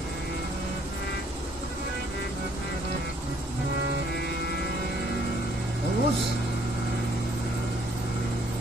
और उस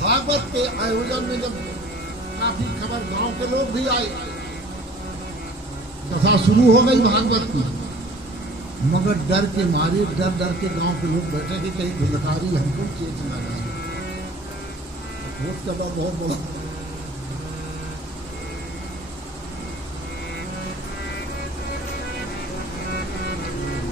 भागवत के आयोजन में जब काफी खबर गांव के लोग भी आए, कथा शुरू हो गई भागवत की, मगर डर के मारे डर के गांव के लोग बैठे कि कहीं धुंधकारी हमको चेत ना जाए। बहुत कबा बहुत बड़ा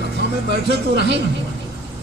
कथा में बैठे तो रहे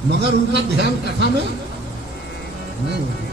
मगर उनका ध्यान कथा में नहीं होता।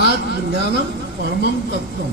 आत्मज्ञानम परमम तत्वम,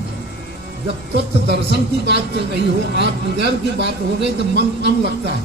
जब तत्व दर्शन की बात चल रही हो, आत्मज्ञान की बात हो गई तो मन कम लगता है,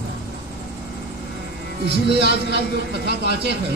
इसीलिए आजकल जो कथा वाचक है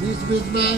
बीच बीच में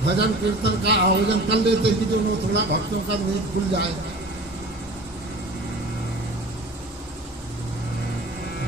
भजन कीर्तन का आयोजन कर लेते कि जो थोड़ा भक्तों का नींद खुल जाए।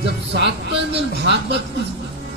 जब 7वें दिन भागवत की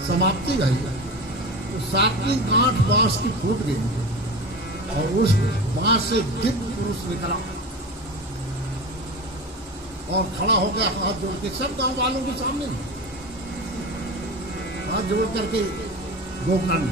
समाप्ति हुई तो 7वीं गांठ बांस की फूट गई और उस बांस से दिव्य पुरुष निकला और खड़ा हो गया हाथ जोड़ के सब गांव वालों के सामने हाथ जोड़ करके गोकर्ण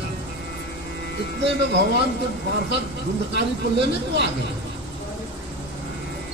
इतने में भगवान के पार्षद धुंधकारी को लेने को आ गए।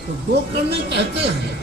तो गोकर्ण कहते हैं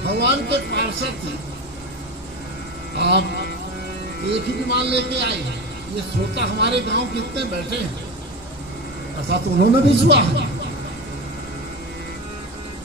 भगवान के पार्षद थे, आप एक ही विमान लेके आए, ये श्रोता हमारे गांव कितने बैठे हैं, ऐसा तो उन्होंने भी सुना है।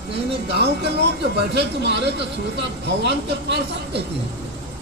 नहीं गांव के लोग जो बैठे तुम्हारे तो श्रोता भगवान के पार्षद कहते हैं,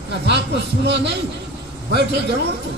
कथा को सुना नहीं, बैठे जरूर थे।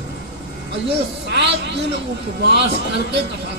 और ये 7 दिन उपवास करके कथा,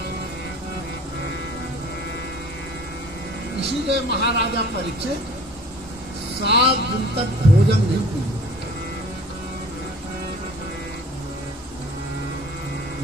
इसीलिए महाराजा परीक्षित 7 दिन तक भोजन नहीं किए।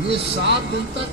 ये 7 दिन तक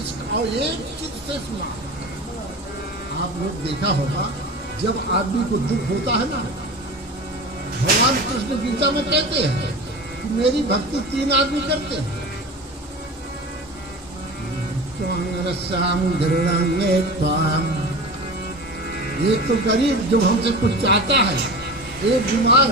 इस और एक चित्त से सुना। आप लोग देखा होगा जब आदमी को दुख होता है ना, भगवान कृष्ण गीता में कहते हैं कि मेरी भक्ति 3 आदमी करते हैं। एक तो गरीब जो हमसे कुछ चाहता है, एक बीमार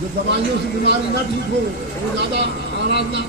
जो दवाइयों से बीमारी ना ठीक हो वो ज्यादा आराधना,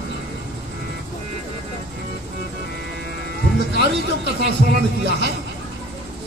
धुंधकारी जो कथा श्रवण किया है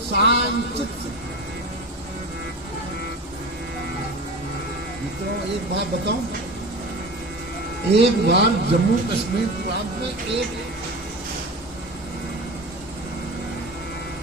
शांत। मित्रों एक बात बताऊं, एक बार जम्मू कश्मीर प्रांत में एक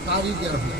कारीगर है,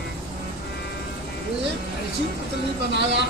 वो एक ऐसी पुतली बनाया,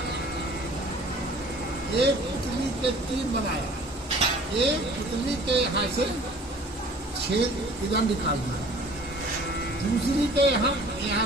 एक पुतली के 3 बनाया, एक पुतली के यहाँ से छेद इधर निकालना, दूसरी के यहाँ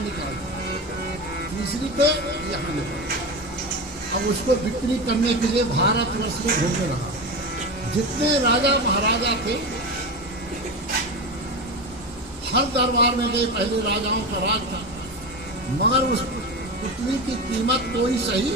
निकालना, तीसरी के यहाँ निकालना। अब उसको बिक्री करने के लिए भारतवर्ष में घूमने लगा। जितने राजा महाराजा थे हर दरबार में गए, पहले राजाओं का राज था, मगर उस पुतली की कीमत कोई सही।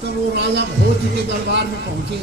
तो वो राजा भोज के दरबार में पहुंचे,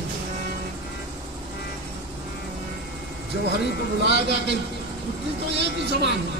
जौहरी को बुलाया गया कि पुतली तो एक ही समान है,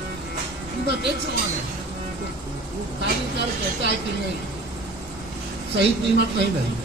कीमत एक समान है। तो वो कारीगर कहता है कि नहीं, सही कीमत नहीं नहीं।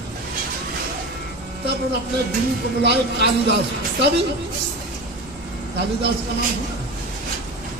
तब उन्होंने अपने गुरु को बुलाए कालिदास, तभी कालिदास का नाम हुआ।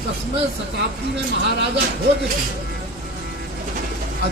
10वीं शताब्दी में महाराजा भोज थे,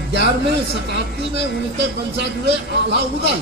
11वीं शताब्दी में उनके वंशज हुए अलाउद्दीन,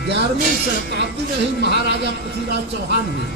11वीं शताब्दी में ही महाराजा पृथ्वीराज चौहान हुए।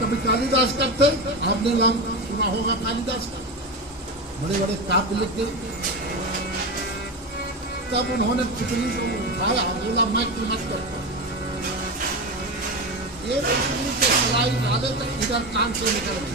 कभी कालिदास कब थे, आपने नाम सुना होगा कालिदास का, बड़े बड़े काव्य लिखे। तब उन्होंने पुतली को उठाया, बोला मैं कीमत करता हूं। एक पुतली के सिलाई डाले तो इधर कान से निकल गई,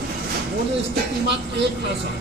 बोले इसकी कीमत 1 पैसा।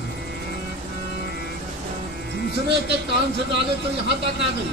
दूसरे के कान से डाले तो यहाँ तक आ गई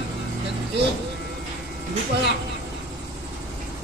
1 रुपया,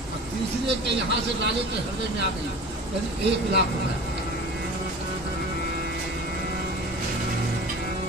और तीसरे के यहाँ से डाले तो हृदय में आ गई, यानी 1 लाख रुपया।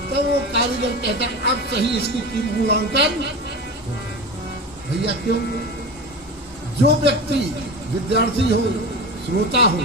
तो वो कारीगर कहता अब सही इसकी मूल्यांकन। भैया क्यों? जो व्यक्ति विद्यार्थी हो, श्रोता हो,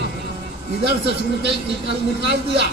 इधर से सुन के निकाल दिया,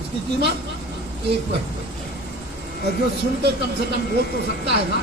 उसकी कीमत 1 पैसा। और जो सुन के कम से कम बोल तो सकता है ना,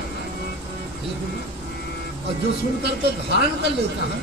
और जो सुन करके धारण कर लेता है,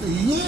तो ये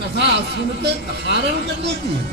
कथा सुन के धारण करने की है,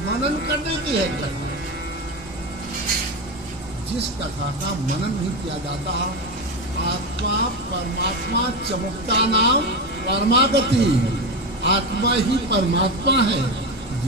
मनन करने की है कथा। जिस कथा का मनन नहीं किया जाता, आत्मा परमात्मा चमकता नाम परमागति, आत्मा ही परमात्मा है।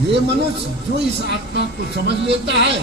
ये मनुष्य जो इस आत्मा को समझ लेता है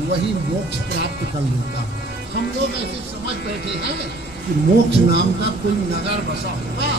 वही मोक्ष प्राप्त कर लेता है। हम लोग ऐसे समझ बैठे हैं कि मोक्ष नाम का कोई नगर बसा होगा,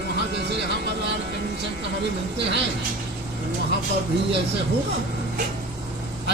वहाँ जैसे यहाँ पर कंडीशन मरे मिलते हैं तो वहां पर भी ऐसे होगा?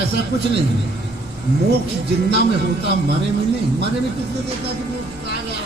ऐसा कुछ नहीं। मोक्ष जिंदा में होता, मरे में नहीं। मरे में किसने देखा कि मोक्ष आ गया?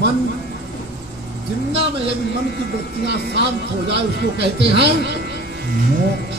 मन जिंदा में यदि मन की वृत्तियां शांत हो जाए उसको कहते हैं मोक्ष।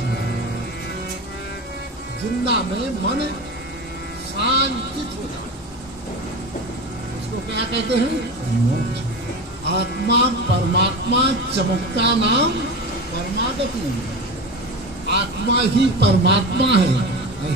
जिंदा में मन शांतित हो जाए उसको क्या कहते हैं? मोक्ष। आत्मा परमात्मा चमकता नाम परमागति। आत्मा ही परमात्मा है।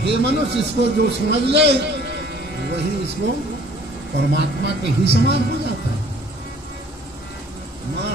हे मनुष्य, इसको जो समझ ले वही इसको परमात्मा के ही समान हो जाता है।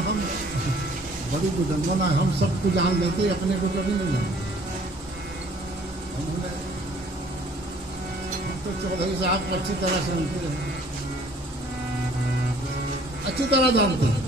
हम बड़ी विडंबना, हम सबको जान लेते, अपने को कभी नहीं जानते। हम तो चौधरी साहब को अच्छी तरह समझते हैं, अच्छी तरह जानते हैं,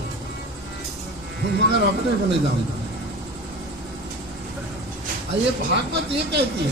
मगर अपने को नहीं जानते। ये भागवत ये कहती है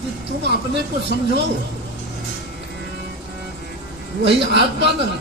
कि तुम अपने को समझो, वही आत्मा नहीं।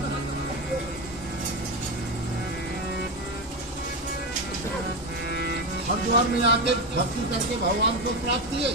हरिद्वार में आके भक्ति करके भगवान को प्राप्त किए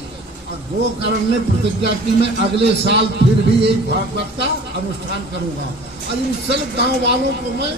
और गोकर्ण ने प्रतिज्ञा की मैं अगले साल फिर भी एक भागवत का अनुष्ठान करूंगा और इन सब गांव वालों को मैं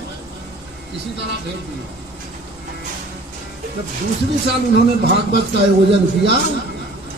इसी तरह भेज दिया। जब दूसरी साल उन्होंने भागवत का आयोजन किया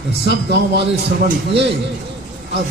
तो सब गांव वाले श्रवण किए। अब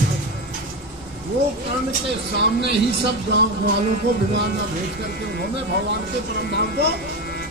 वो कर्ण के सामने ही सब गांव वालों को विमान में भेज करके उन्होंने भगवान के परम धाम को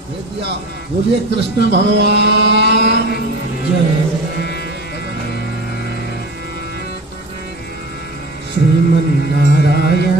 भेज दिया। बोलिए कृष्ण भगवान जय। श्रीमन्नारायण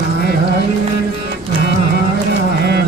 नारायण नारायण,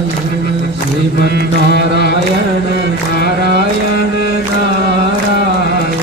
श्रीमन्नारायण नारायण नारायण,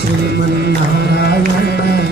श्रीमन्नारायण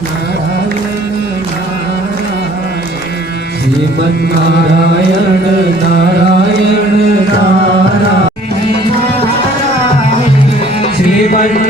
नारायण नारायण, श्रीमन्नारायण नारायण नारायण, श्रीमन्नारायण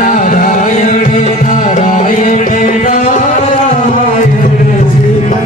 नारायण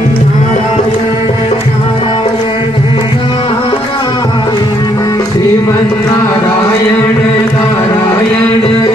श्रीमन्नारायण नारायण नारायण, श्रीमन्नारायण नारायण नारायण नारायण,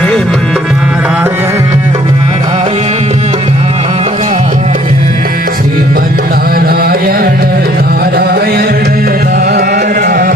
श्रीमन्नारायण नारायण नारायण, श्रीमन्नारायण नारायण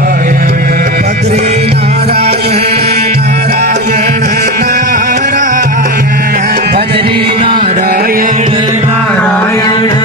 नारायण, बद्री नारायण नारायण नारायण, बद्री नारायण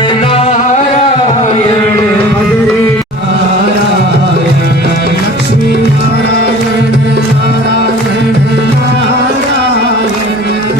नारायण, लक्ष्मी नारायण नारायण नारायण,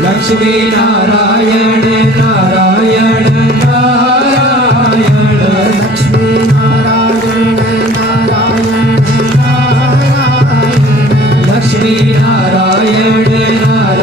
लक्ष्मी नारायण नारायण नारायण, लक्ष्मी नारायण नारायण नारायण, लक्ष्मी नारायण नारायण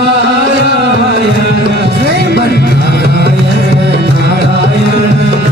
नारायण, श्रीमन्नारायण नारायण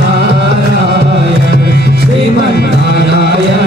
नारायण, श्रीमन्नारायण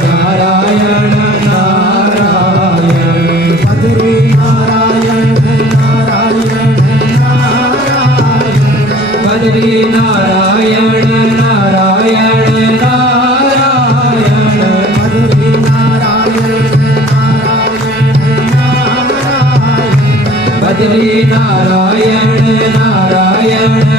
नारायण नारायण, बद्री नारायण नारायण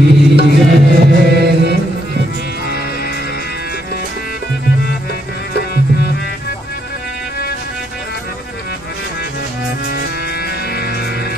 की जय।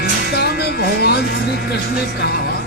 गीता में भगवान श्री कृष्ण ने कहा,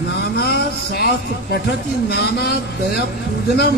नाना शास्त्र पठति नाना दया पूजनम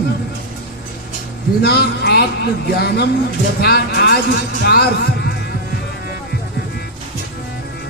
बिना आत्मज्ञानम वृथा आदि पार्थ।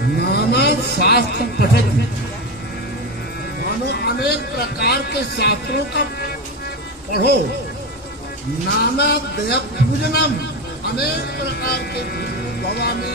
नाना शास्त्र पठति मानो अनेक प्रकार के शास्त्रों का पढ़ो, नाना दया पूजनम अनेक प्रकार के भवानी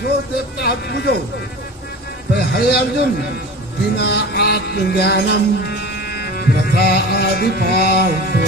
जो देवता है पूजो। हे अर्जुन, बिना आत्मज्ञानम वृथा आदि पार्थो।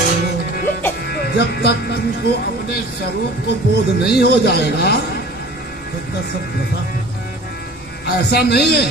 जब तक तुमको अपने स्वरूप को बोध नहीं हो जाएगा तब तक सब वृथा। ऐसा नहीं है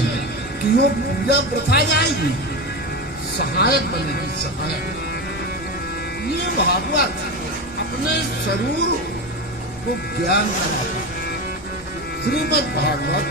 कि वो पूजा वृथा जाएगी, सहायक बनेगी, सहायक। ये भागवत अपने स्वरूप को ज्ञान कराता। श्रीमद् भागवत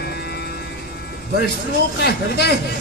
वैष्णवों का हृदय है।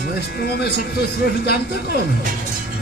वैष्णवों में सबसे श्रेष्ठ जानते कौन है?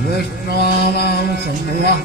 वैष्णवानाम समूह।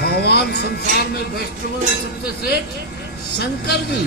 भगवान संसार में वैष्णवों में सबसे श्रेष्ठ शंकर जी,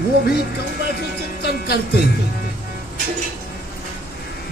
वो भी कम बैठे चिंतन करते हैं।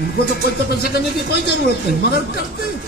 उनको तो कोई तपस्या करने की कोई जरूरत नहीं, मगर करते हैं।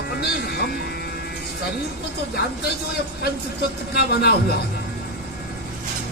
अपने हम शरीर को तो जानते हैं जो ये पंच तत्व का बना हुआ है,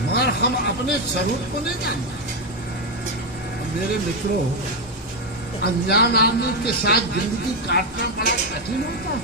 मगर हम अपने स्वरूप को नहीं जानते। मेरे मित्रों, अनजान आदमी के साथ जिंदगी काटना बड़ा कठिन होता है।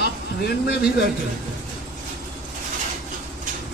आप ट्रेन में भी बैठे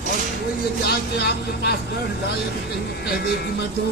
और कोई ये जाके आपके पास बैठ जाए तो कहीं कह दे कि मैं तो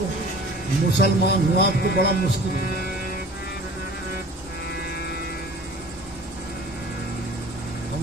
मुसलमान हूँ, आपको बड़ा मुश्किल है।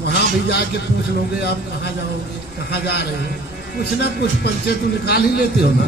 वहां भी जाके पूछ लोगे आप कहाँ जाओगे, कहाँ जा रहे हो, कुछ ना कुछ पंचे तो निकाल ही लेते हो ना।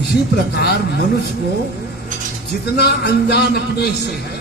इसी प्रकार मनुष्य को जितना अनजान अपने से है,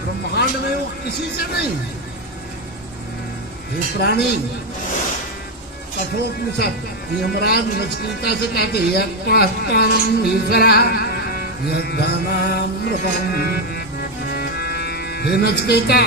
ब्रह्मांड में वो किसी से नहीं। ये प्राणी कठोपनिषद यमराज नचिकेता से कहते हे नचिकेता,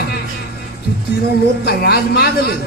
तू तीनों लोग का राज मांग ले,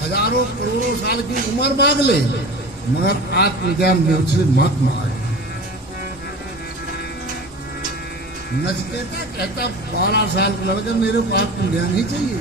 हजारों करोड़ों साल की उम्र मांग ले, मगर आत्मज्ञान मुझसे मत मांग। नचिकेता कहता 12 साल का लगा, मेरे को आत्मज्ञान ही चाहिए,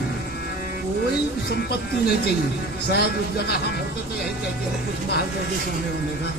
कोई संपत्ति नहीं चाहिए। शायद उस जगह हम होते तो यही कहते हैं कुछ महल कर दे सोने होने का,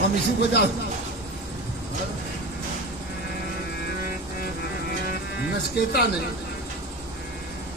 हम इसी को जाते। नचिकेता ने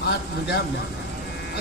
आत्मज्ञान मांगा।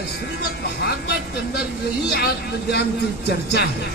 श्रीमद् भागवत के अंदर यही आत्मज्ञान की चर्चा है।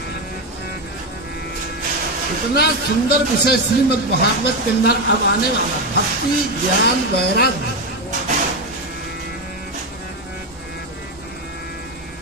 इतना सुंदर विषय श्रीमद् भागवत के अंदर अब आने वाला, भक्ति ज्ञान वैराग्य।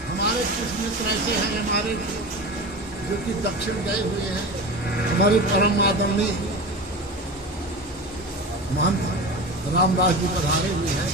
हमारे कुछ मित्र ऐसे हैं हमारे जो कि दक्षिण गए हुए हैं, हमारे परम आदरणीय महंत रामदास जी पधारे हुए हैं,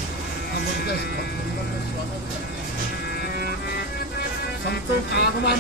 हम उनका स्वागत करते हैं। संतों का आगमन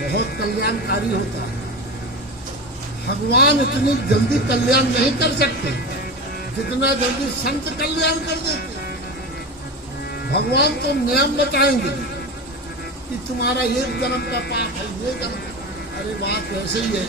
बहुत कल्याणकारी होता है। भगवान इतनी जल्दी कल्याण नहीं कर सकते जितना जल्दी संत कल्याण कर देते। भगवान तो नियम बताएंगे कि तुम्हारा ये जन्म का पाप है, ये जन्म। अरे बात वैसे ही है,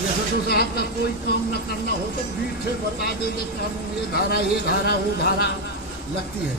जैसे तो साहब का कोई काम न करना हो तो पीछे बता देंगे कानून, ये धारा वो धारा लगती है,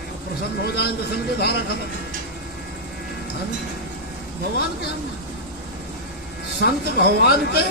तो प्रसन्न हो जाए तो सन के धारा खत्म। भगवान के हम संत भगवान के,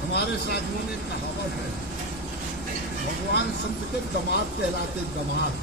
हमारे साथियों ने कहावत है, भगवान संत के दामाद कहलाते, दामाद।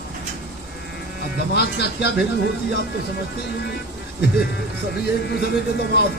अब दामाद का क्या वैल्यू होती है आप तो समझते ही होंगे। सभी एक दूसरे के दामाद।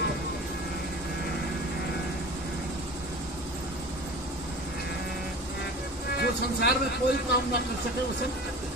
जो संसार में कोई काम ना कर सके वो संत करते,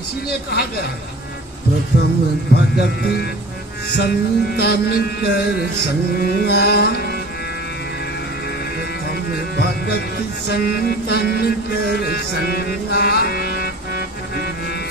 इसीलिए कहा गया है प्रथम भक्ति संतन कर संगा भगत संतन कर संगा,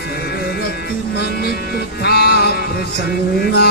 सररति मन कृथा प्रसंगा।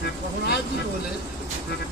प्रहलाद जी बोले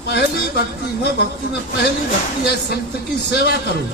पहली भक्ति में पहली भक्ति है संत की सेवा करो।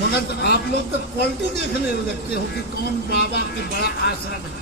मगर आप लोग तो क्वालिटी देखने लगते हो कि कौन बाबा के बड़ा आश्रम है।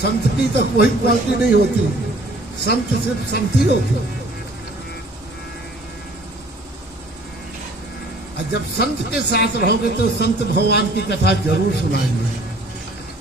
संत की तो कोई क्वालिटी नहीं होती, संत सिर्फ संत ही होते। और जब संत के साथ रहोगे तो संत भगवान की कथा जरूर सुनाएंगे।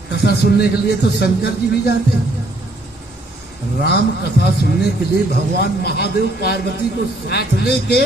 कथा सुनने के लिए तो शंकर जी भी जाते हैं। राम कथा सुनने के लिए भगवान महादेव पार्वती को साथ लेके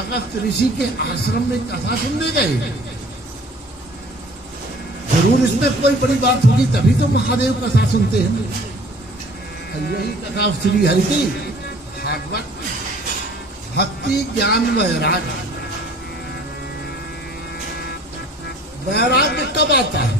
अगस्त ऋषि के आश्रम में कथा सुनने गए। जरूर इसमें कोई बड़ी बात होगी, तभी तो महादेव कथा सुनते हैं। और यही कथा श्री हरि की भागवत भक्ति ज्ञान वैराग्य। वैराग्य कब आता है?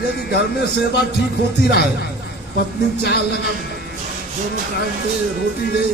यदि घर में सेवा ठीक होती रहे, पत्नी चाय लगा, दोनों टाइम दे, रोटी दे,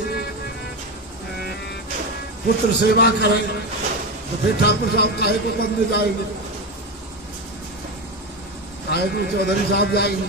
पुत्र सेवा करे, तो फिर ठाकुर साहब काहे को बंद में जाएंगे, काहे को चौधरी साहब जाएंगे।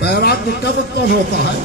वैराग्य कब उत्पन्न होता है?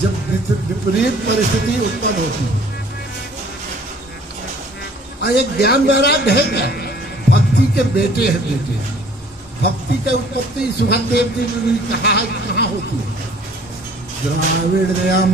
जब विपरीत परिस्थिति उत्पन्न होती है। एक ज्ञान वैराग्य है क्या? भक्ति के बेटे हैं बेटे। भक्ति की उत्पत्ति सुखदेव जी ने भी कहा है कहाँ होती है। द्राविड्याम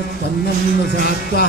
उत्पन्नम सात्वा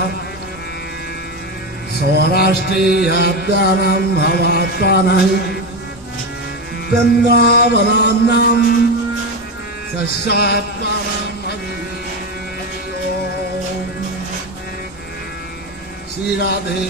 सौराष्ट्रीयाद्यानाम भवात्वानाहि वृंदावनानाम सस्यात्मानाम श्री राधे।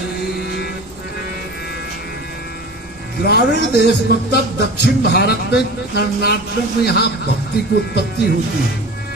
द्राविड़ देश मतलब दक्षिण भारत में कर्नाटक में यहाँ भक्ति की उत्पत्ति होती है।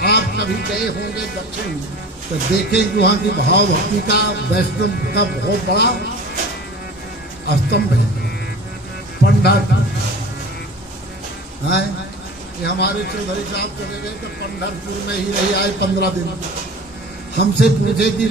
आप कभी गए होंगे दक्षिण तो देखेंगे वहाँ की भाव भक्ति का वैष्णव का बहुत बड़ा स्तंभ है। पंढरपुर है, ये हमारे चौधरी साहब चले गए तो पंढरपुर में ही रही आए 15 दिन। हमसे पूछे कि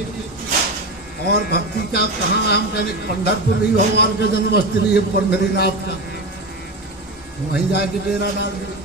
और भक्ति का कहाँ? हम कहने पंढरपुर ही भगवान का जन्मस्थली है, पंढरीनाथ का, वहीं जाके डेरा डाल दिया।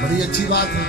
बड़ी अच्छी बात है।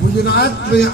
गुजरात में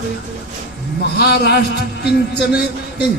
महाराष्ट्र किंचने किंग,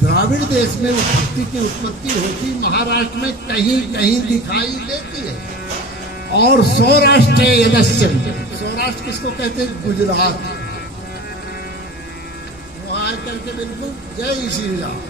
द्राविड़ देश में भक्ति की उत्पत्ति होती महाराष्ट्र में कहीं कहीं दिखाई देती है। और सौराष्ट्र यदस्यम, सौराष्ट्र किसको कहते हैं? गुजरात। वहां करके बिल्कुल जय श्री राम।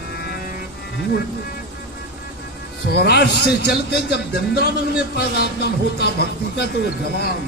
सौराष्ट्र से चलते जब वृंदावन में पदार्पण होता भक्ति का तो वो जवान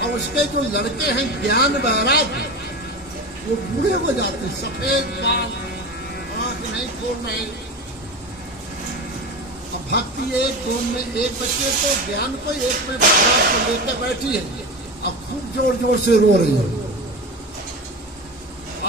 और उसके जो लड़के हैं ज्ञान वैराग्य वो बूढ़े हो जाते, सफेद बाल, आंख नहीं खोल रहे। अब भक्ति एक गोद में एक बच्चे को ज्ञान को एक में वैराग्य को लेकर बैठी है। अब खूब जोर जोर से रो रही है।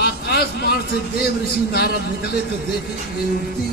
आकाश मार्ग से देव ऋषि नारद निकले तो देखे ये उठती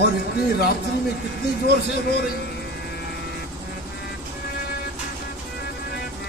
और इतनी रात्रि में कितनी जोर से रो रही।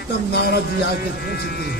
तब नारद जी आके पूछते हैं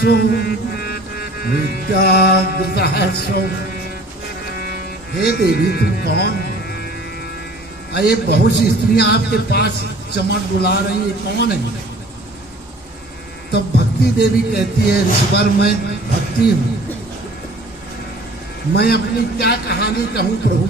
सो विद्यागृतः सो। हे देवी तुम कौन? ये बहुत सी स्त्रियां आपके पास चमट बुला रही है, कौन है? तब भक्ति देवी कहती है ऋषिवर मैं भक्ति हूं, मैं अपनी क्या कहानी कहूं प्रभु।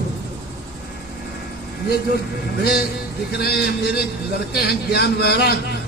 ये जो बूढ़े दिख रहे हैं मेरे लड़के हैं ज्ञान वैराग्य,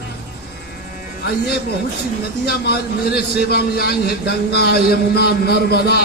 ये बहुत सी नदियां मेरे सेवा में आई है, गंगा यमुना नर्मदा,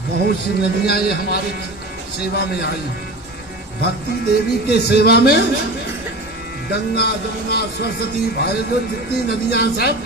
बहुत सी नदियां ये हमारे सेवा में आई है। भक्ति देवी के सेवा में गंगा जमुना सरस्वती भाई जो जितनी नदियां सब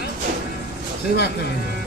सेवा कर रही है।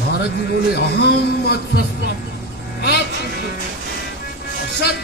भारत जी बोले अहम अवसर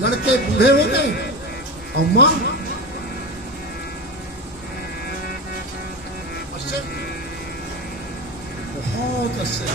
लड़के बूढ़े हो गए और मां बहुत अच्छे।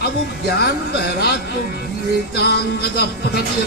अब वो ज्ञान वैराग को गीतांगद पठति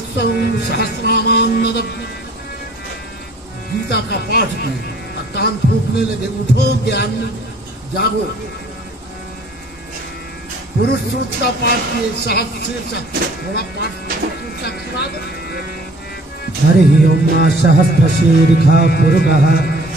सहस्रामानद गीता का पाठ किए, कान फूकने लगे, उठो ज्ञान जागो। पुरुष सूक्त का पाठ किए, सहस्र थोड़ा पाठ पुरुष सूक्त का सुना दो। हरि ओम सहस्रशीर्षा पुरुषः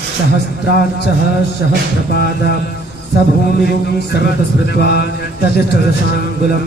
सहस्राक्षः सहस्रपाद सभूमिगुं सर्वतस्मृत्वा ततिष्ठदशाङ्गुलं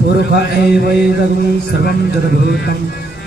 पुरुष एवैदगुं सर्वं जडभूतं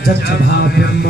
जच्छभाव्यम्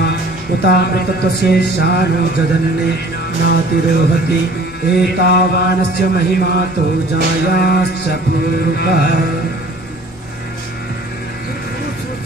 उतामृतत्वशेषाणो जगन्ने नातिरोहति एतावानस्य महिमातो जायाश्च पूर्वः।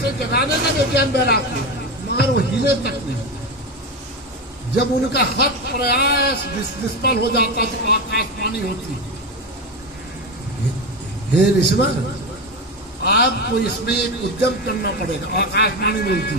से जगाने का विज्ञान वैराग मगर वो हिले तक नहीं। जब उनका हर प्रयास निष्फल हो जाता तो आकाशवाणी होती, हे ऋषिवर आपको इसमें एक उद्यम करना पड़ेगा। आकाशवाणी बोलती,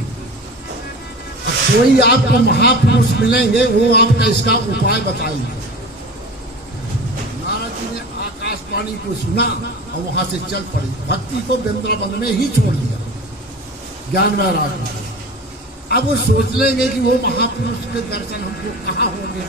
कोई आपको महापुरुष मिलेंगे, वो आपका इसका उपाय बताएंगे। नारद जी ने आकाशवाणी को सुना और वहां से चल पड़ी, भक्ति को वृंदावन में ही छोड़ दिया ज्ञान वैराग। अब वो सोच लेंगे कि वो महापुरुष के दर्शन हमको कहाँ होंगे।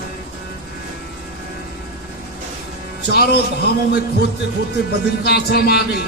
चारों धामों में खोदते खोदते बद्रिकाश्रम आ गई,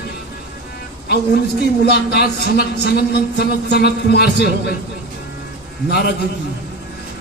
अब उनकी मुलाकात सनत कुमार से हो गई नारद जी की।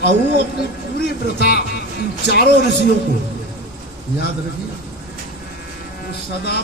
और वो अपनी पूरी प्रथा इन चारों ऋषियों को याद रखिए। वो सदा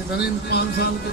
इतने 5 साल के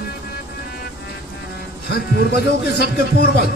हैं, पूर्वजों के सबके पूर्वज,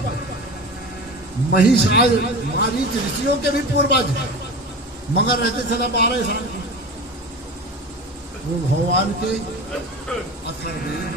महिषास मारीच ऋषियों के भी पूर्वज, मगर रहते सदा 12 साल के। वो भगवान के अथर्ववेद,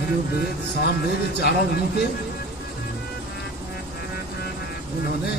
यजुर्वेद, सामवेद चारों उन्हीं के। उन्होंने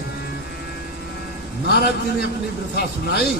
नारद जी ने अपनी प्रथा सुनाई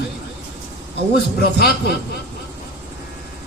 और उस प्रथा को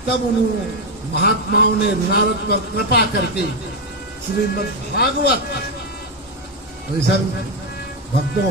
तब उन्होंने महात्माओं ने नारद पर कृपा करके श्रीमद् भागवत, वैसा भक्तों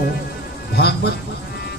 भागवत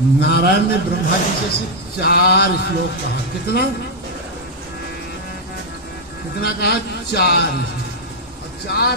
नारायण ने ब्रह्मा जी से सिर्फ 4 श्लोक कहा। कितना कहा? 4। और 4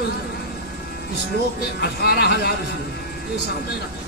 श्लोक के 18,000 श्लोक ये सामने रखे।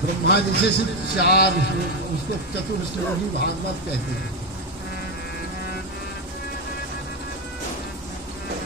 ब्रह्मा जी से सिर्फ 4 श्लोक, उसको चतुर्श्लोकी भागवत कहते हैं।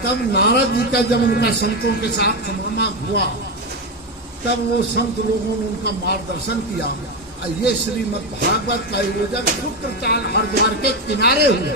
तब नारद जी का जब उनका संतों के साथ समागम हुआ, तब वो संत लोगों ने उनका मार्गदर्शन किया। ये श्रीमद् भागवत का आयोजन शुक्रचाल हरिद्वार के किनारे हुए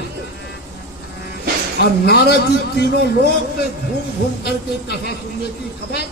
और नारद जी तीनों लोग में घूम घूम करके कथा सुनने की खबर,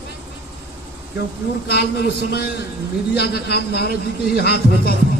क्यों पूर्व काल में उस समय मीडिया का काम नारद जी के ही हाथ होता था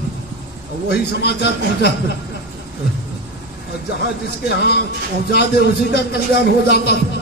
और वही समाचार पहुंचाते, और जहां जिसके हाथ पहुंचा दे उसी का कल्याण हो जाता था।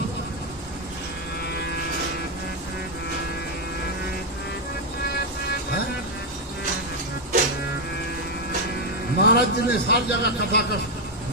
नारद जी ने हर जगह कथा का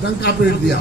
डंका पीट दिया।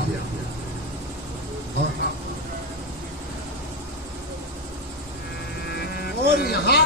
और यहाँ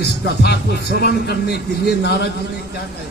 इस कथा को श्रवण करने के लिए नारद जी ने क्या कहा?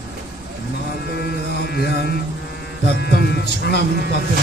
नारदोभ्याम तत्तम क्षणम तत्र।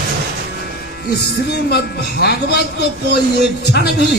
इस श्रीमद् भागवत को कोई एक क्षण भी,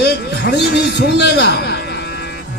एक घड़ी भी सुन लेगा,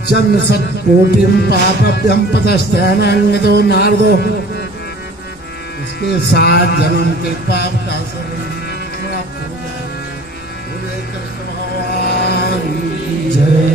जन्म सत्कोटिम पापभ्यम पतस्तैनांगतो नारदो, इसके 7 जन्म के पाप का समाप्त होगा। बोले कृष्ण भगवान जय।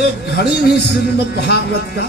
एक घड़ी भी श्रीमद् भागवत का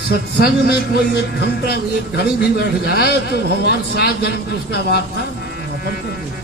सत्संग में कोई 1 घंटा 1 घड़ी भी बैठ जाए तो भगवान 7 जन्म को उसका वाप का समापन कर देगा।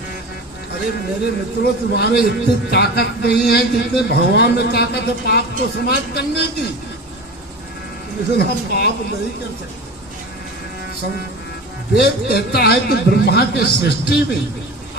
अरे मेरे मित्रों, तुम्हारे इतनी ताकत नहीं है जितने भगवान में ताकत है पाप को समाप्त करने की, लेकिन हम पाप नहीं कर सकते। वेद कहता है कि ब्रह्मा के सृष्टि में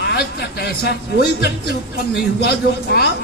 आज तक ऐसा कोई व्यक्ति उत्पन्न नहीं हुआ जो पाप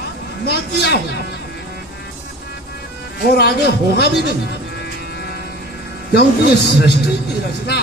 न किया हो। और आगे होगा भी नहीं, क्योंकि ये सृष्टि की रचना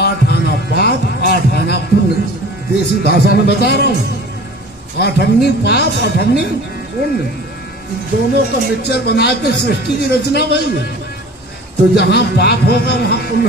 8 आना पाप 8 आना पुण्य, देसी भाषा में बता रहा हूं, 8 अन्नी पाप 8 अन्नी पुण्य, इन दोनों का मिक्सचर बना के सृष्टि की रचना भाई है। तो जहां पाप होगा वहां पुण्य,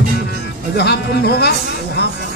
और जहां पुण्य होगा वहां पाप।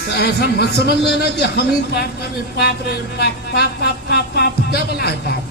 तो ऐसा मत समझ लेना कि हम ही पाप करें, पाप रे पाप पाप पाप पाप पाप, क्या बना है पाप?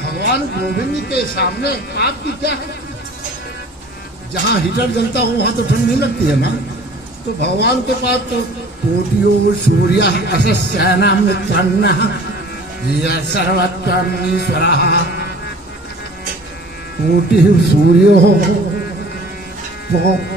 भगवान गोविंद के सामने पाप की क्या है? जहां हीटर जलता हो वहां तो ठंडी लगती है ना। तो भगवान के पास तो कोटियो सूर्य असस्याना मित्रन्न ये सर्वत्वमीश्वर, कोटि सूर्यो हो,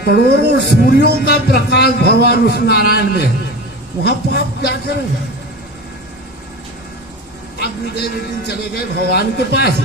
करोड़ों सूर्यों का प्रकाश भगवान उस नारायण में है, वहां पाप क्या करेगा? अब विजय एक दिन चले गए भगवान के पास,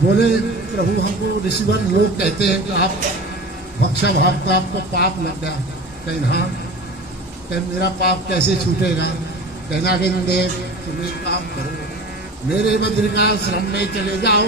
बोले प्रभु हमको ऋषिवर लोग कहते हैं कि आप भक्षा भाव का आपको पाप लग गया। कहीं हाँ, कहीं मेरा पाप कैसे छूटेगा? कहना कि देव तुम एक काम करो, मेरे बद्रिकाश्रम में चले जाओ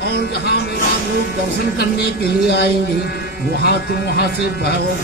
और जहाँ मेरा लोग दर्शन करने के लिए आएंगे वहाँ तुम वहाँ से बहो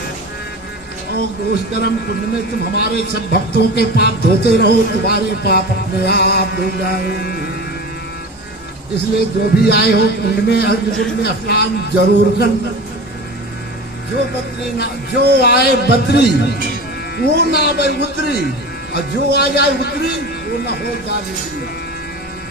और दोष कर्म कुंड में तुम हमारे सब भक्तों के पाप धोते रहो, तुम्हारे पाप अपने आप धो जाएंगे। इसलिए जो भी आए हो कुंड में अग्निकुंड में स्नान जरूर करना। जो आए बद्री वो ना भाई उतरी, और जो आ जाए उतरी वो ना हो जाए।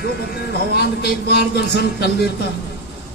जो बद्री भगवान के एक बार दर्शन कर लेता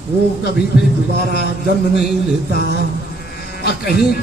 वो कभी फिर दोबारा जन्म नहीं लेता, और कहीं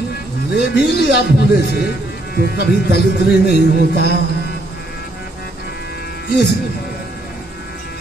ले भी लिया भूले से तो कभी दलिद्री नहीं होता। इस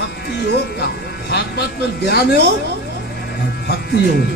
भक्ति योग का भागवत में ज्ञान योग और भक्ति योग,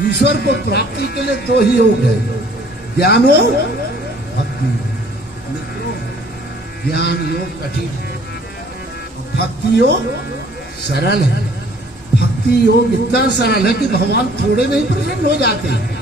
ईश्वर को प्राप्ति के लिए दो ही योग है, ज्ञान योग भक्ति योग। ज्ञान योग कठिन है, भक्ति योग सरल है। भक्ति योग इतना सरल है कि भगवान थोड़े में ही प्रसन्न हो जाते हैं।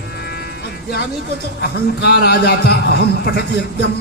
अब ज्ञानी को तो अहंकार आ जाता, अहम पठति यज्ञम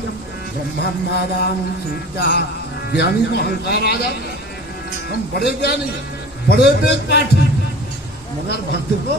ब्रह्ममादान सूचा, ज्ञानी को अहंकार आ जाता, हम बड़े ज्ञानी बड़े वेद पाठी, मगर भक्त को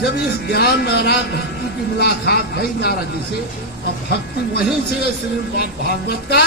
जब इस ज्ञान नाराज भक्ति की मुलाकात भई नाराज जी से, अब भक्ति वहीं से श्रीमद् भागवत का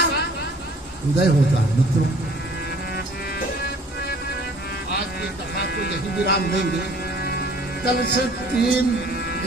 उदय होता है। मित्रों आज की कथा को यही विराम देंगे। कल से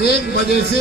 1 बजे से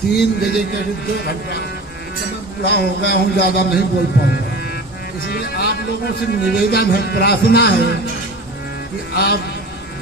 3 बजे के 2 घंटा, मैं बूढ़ा हो गया हूँ, ज्यादा नहीं बोल पाऊंगा, इसलिए आप लोगों से निवेदन है, प्रार्थना है कि आप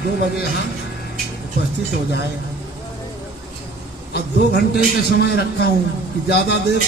2 बजे यहाँ उपस्थित हो जाए। अब 2 घंटे का समय रखा हूं कि ज्यादा देर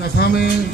कथा में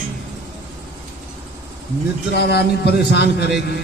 निद्रा रानी परेशान करेगी,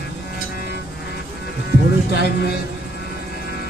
तो थोड़े टाइम में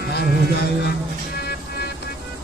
पार हो जाएगा।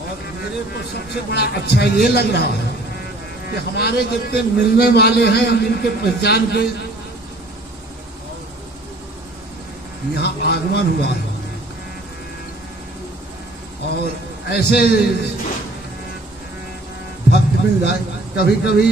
और मेरे को सबसे बड़ा अच्छा ये लग रहा है कि हमारे जितने मिलने वाले हैं हम इनके पहचान के यहाँ आगमन हुआ है, और ऐसे भक्त मिल जाए। कभी कभी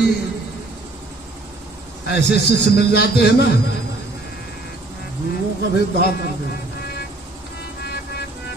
ऐसे शिष्य मिल जाते हैं ना, गुरुओं का भेदभाव करते हैं,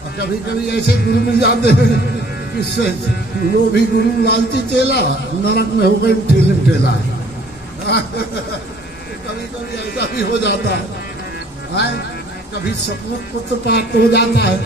और कभी कभी ऐसे गुरु मिल जाते हैं कि वो भी गुरु लालची चेला, नरक में हो गई ठेलम ठेला। कभी कभी ऐसा भी हो जाता है, कभी सपूत पुत्र प्राप्त हो जाता है,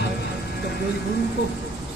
तो कोई गुरु को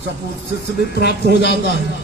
सपूत शिष्य भी प्राप्त हो जाता है,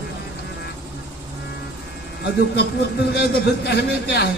और जो कपूत मिल गए तो फिर कहने क्या है।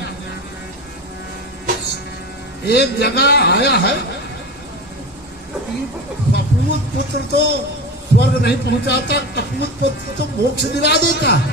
एक जगह आया है कि कपूत पुत्र तो स्वर्ग नहीं पहुंचाता, कपूत पुत्र तो मोक्ष दिला देता है।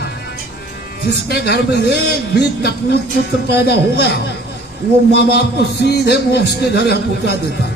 जिसके घर में एक भी कपूत पुत्र पैदा हो गया वो माँ बाप को सीधे मोक्ष के घर पहुंचा देता है।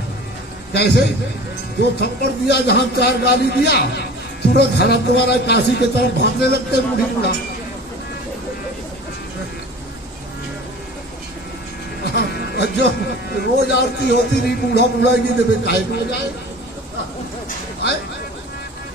कैसे? 2 थप्पड़ दिया, जहां 4 गाली दिया, तुरंत हरिद्वार काशी की तरफ भागने लगते बूढ़ी बूढ़ा। जो रोज आरती होती रही बूढ़ा बूढ़ा की देवे काहे हो जाए।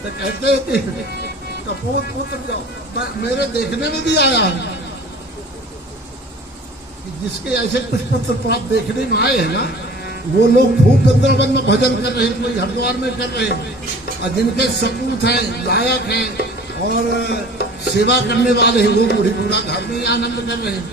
तो कहते हैं कि कपूत पुत्र जाओ, मेरे देखने में भी आया है कि जिसके ऐसे कुछ पुत्र प्राप्त देखने में आए हैं ना, वो लोग खूब वृंदावन में भजन कर रहे हैं, कोई हरिद्वार में कर रहे हैं, और जिनके सपूत हैं, लायक हैं और सेवा करने वाले हैं, वो बूढ़ी बूढ़ा घर में ही आनंद कर रहे हैं।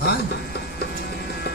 हाँ?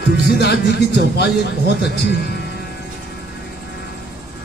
तुलसीदास जी की चौपाई एक बहुत अच्छी है,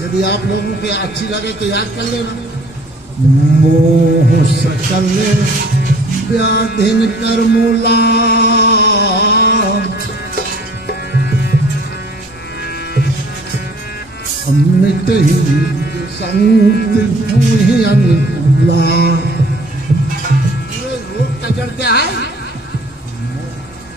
यदि आप लोगों के अच्छी लगे तो याद कर लेना। मोह सकल व्याधिन कर मूला, अमृत ही संत ही अनुकूला। पूरे रोग का जड़ क्या है?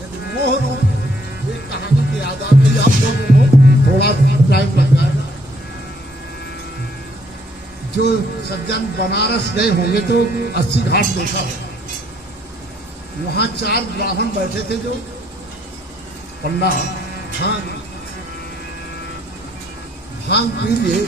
यदि मोह रूप, ये कहानी की याद आ गई आप लोगों को, थोड़ा टाइम लग जाएगा। जो सज्जन बनारस गए होंगे तो 80 घाट देखा, वहां 4 ब्राह्मण बैठे थे जो पंडा भांग पी लिए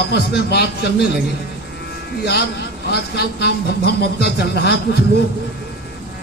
आपस में बात करने लगे कि यार आजकल काम धंधा मद्दा चल रहा है, कुछ लोग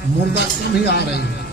मुर्दा कम ही आ रहे हैं,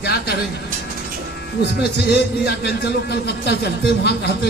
क्या करें? उसमें से एक लिया कह चलो कलकत्ता चलते, वहां कहते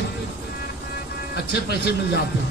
अच्छे पैसे मिल जाते हैं।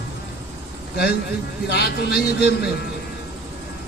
कहें किराया तो नहीं है जेब में,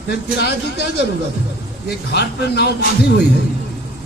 फिर किराए की क्या जरूरत है? ये घाट पे नाव बांधी हुई है,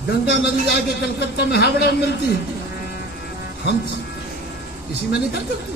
गंगा नदी जाके कलकत्ता में हावड़ा मिलती है, हम इसी में निकल सकते।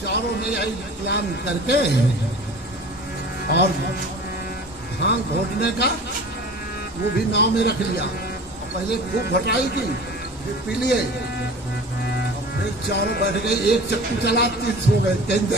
चारों ने यही प्लान करके और भांग घोटने का वो भी नाव में रख लिया, और पहले खूब घटाई की, फिर पी लिए, फिर चारों बैठ गए, एक चक्कू चलाते सो गए। कहते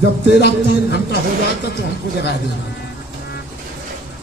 जब तेरा 3 घंटा हो जाता तो हमको जगा देना।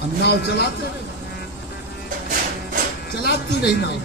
अब नाव चलाती रही नाव।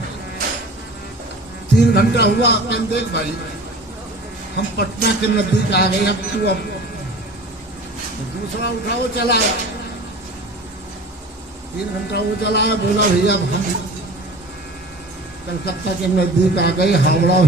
3 घंटा हुआ, कहते देख भाई हम पटना के नजदीक आ गए, अब तू अब दूसरा उठाओ चलाया। 3 घंटा वो चलाया, बोला भैया अब हम कलकत्ता के नजदीक आ गए, हावड़ा।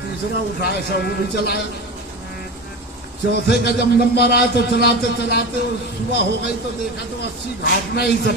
तीसरा उठाया, सब वो भी चलाया। चौथे का जब नंबर आया तो चलाते चलाते सुबह हो गई तो देखा तो 80 घाट में ही सब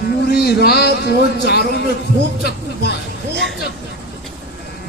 पूरी रात वो चारों में खूब चक्कू पाए, खूब चक्कू,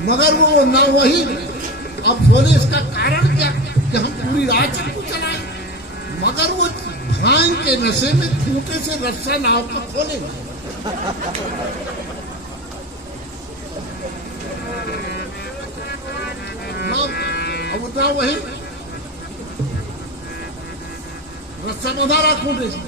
मगर वो ना वही। अब बोले इसका कारण क्या कि हम पूरी रात चक्कू चलाए, मगर वो भांग के नशे में खूंटे से रस्सा नाव को खोलेगा। अब उतना वही रस्सा बंधा रहा खूंटे से।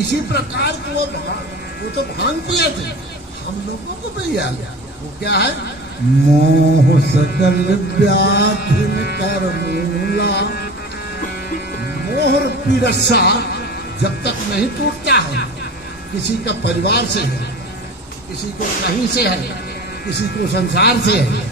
इसी प्रकार को वो तो भांग पिए थे, हम लोगों को भी याद, वो क्या है? मोह सकल व्याधिन कर मूला। मोह रूपी रस्सा जब तक नहीं टूटता है, किसी का परिवार से है, किसी को कहीं से है, किसी को संसार से है,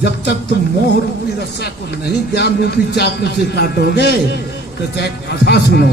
जब तक तुम मोह रूपी रस्सा को नहीं ज्ञान रूपी चाकू से काटोगे तो चाहे कथा सुनो,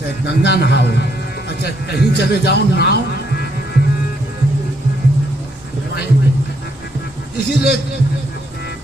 चाहे गंगा नहाओ, अच्छा कहीं चले जाओ नाव। इसीलिए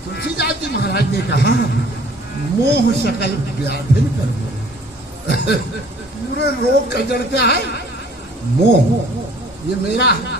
तुलसीदास जी महाराज ने कहा मोह सकल व्याधिन कर दो। पूरे रोग का जड़ क्या है? मोह। ये मेरा है,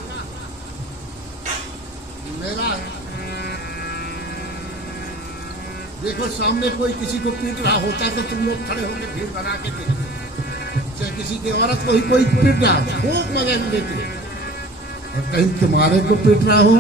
मेरा है। देखो सामने कोई किसी को पीट रहा होता तो तुम लोग खड़े होकर भीड़ बना के देखते, चाहे किसी की औरत को ही कोई पीट रहा खूब मजा लेते, और कहीं तुम्हारे को पीट रहा हो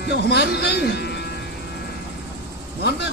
क्यों? हमारी नहीं है, मानने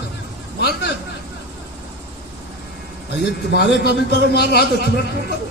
ये तुम्हारे को भी पकड़ मार रहा तो तुरंत को करो।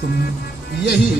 तुम यही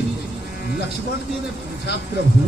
लक्ष्मण जी ने पूछा, प्रभु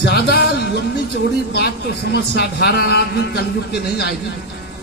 ज्यादा लंबी चौड़ी बात तो समझ साधारण आदमी कलयुग के नहीं आएगी,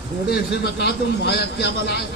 थोड़े से बता दो माया क्या बला है?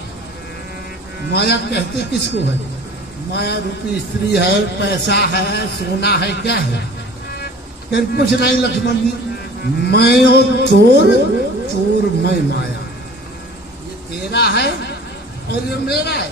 माया कहते किसको है? माया रूपी स्त्री है, पैसा है, सोना है, क्या है? फिर कुछ नहीं लक्ष्मण जी, मैं और चोर, चोर मैं माया, ये तेरा है और ये मेरा है।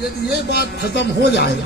यदि ये बात खत्म हो जाए,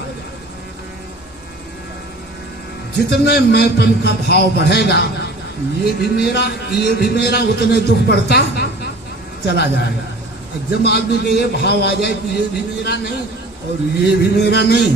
जितने मैंपन का भाव बढ़ेगा, ये भी मेरा उतने दुख बढ़ता चला जाएगा। और जब आदमी के ये भाव आ जाए कि ये भी मेरा नहीं और ये भी मेरा नहीं,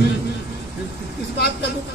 फिर किस बात का दुख?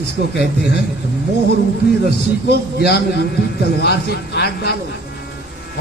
इसको कहते हैं मोह रूपी रस्सी को ज्ञान रूपी तलवार से काट डालो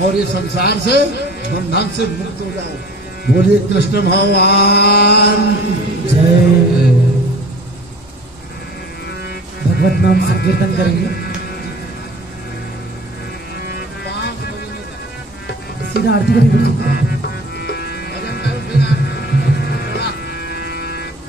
और ये संसार से बंधन से मुक्त हो जाओ। बोलिए कृष्ण भगवान जय। भगवत नाम संकीर्तन करेंगे। सीधा आरती करेंगे।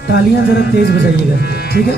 तालियां जरा तेज बजाइएगा, ठीक है।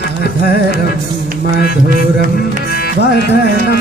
अधरम मधुरम वदनम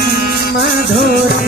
मधुरम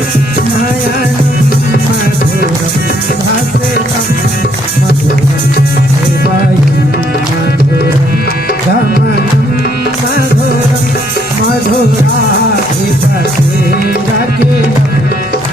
नयनम मधुरम भासितम मधुरम देवायम मधुरम गमनम मधुरम मधुराधिपति रकिलम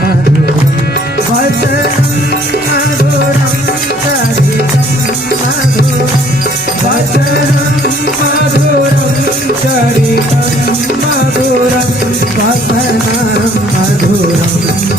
मधुरम वचनम मधुरम चरितम मधुरम वचनम मधुरम चरितम मधुरम वचनम मधुरम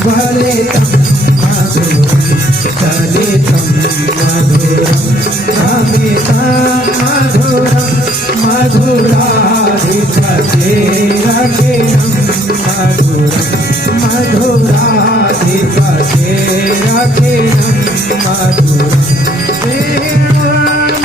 वलितम मधुरम चलितम मधुरम अमितम मधुरम मधुराधिपति रकिलम मधुरम मधुराधिपति रकिलम मधुरम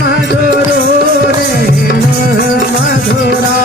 मधुरो रेणु मधुरा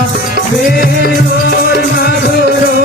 वेणुर मधुरो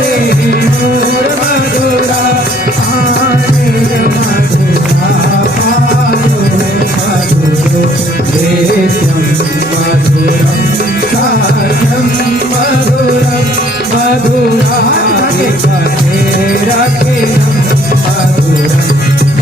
रेणु मधुरा आने मधुरा पालो मधुरो देशम मधुरम साजम मधुरम मधुराधिपति रकिलम मधुरम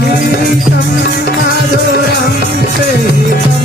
गीतम मधुरम प्रीतम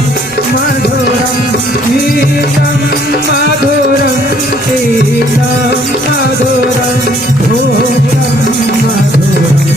मधुरम गीतम मधुरम प्रीतम मधुरम भोगम मधुरम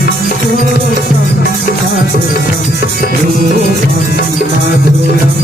शोकम मधुरम रूपम मधुरम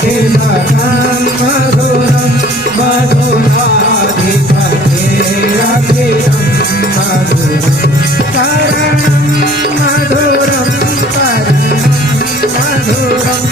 तिलकम मधुरम मधुराधिपति रकिलम मधुरम करणम मधुरम मधुरम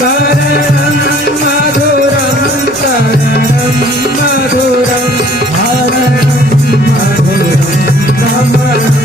करणम मधुरम करणम मधुरम हरणम मधुरम दमनम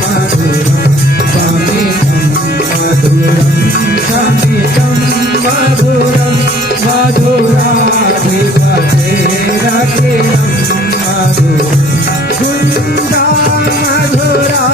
मधुरम समितम मधुरम समितम मधुरम मधुराधिपति रकिलम मधुरम कुंदा मधुरा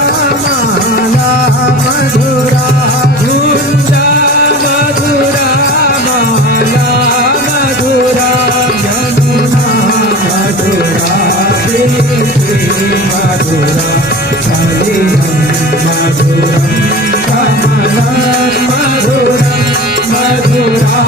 माला मधुरा कुंदा मधुरा माला मधुरा यमुना मधुरा प्रीति मधुरा कलियम मधुरम कमलम मधुरम मधुरा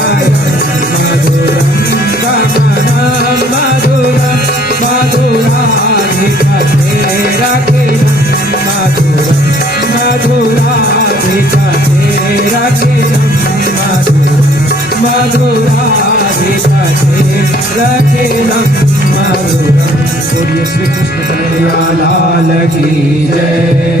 की जय।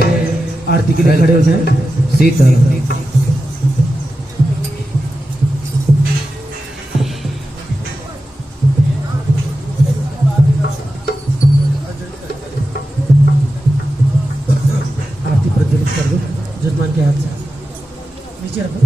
आरती के लिए खड़े हो जाए। सीता आरती प्रज्वलित कर दो जजमान के हाथ से, नीचे रखो।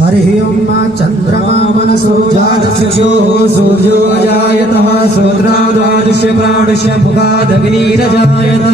हरि ओम मां चंद्रमा मनसो जातचक्षो सूर्यो अजायतः श्रोत्राद्वादृश्य प्राणस्य मुखादग्निरजायत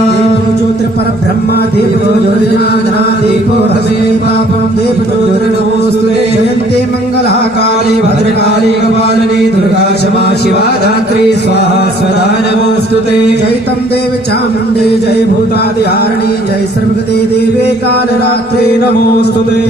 ज्योतिर पर ब्रह्मा देवो ज्योतिर्नादना देवो हमे पापम देवो ज्योतिर्नमोस्तुते जयन्ते मंगला काली भद्रकाली कपालिनी दुर्गा क्षमा शिवा धात्री स्वाहा स्वधा नमोस्तुते। जयतम देव चामुंडे जय भूतादिहारिणी जय सर्वगते देवे कालरात्रे नमोस्तुते।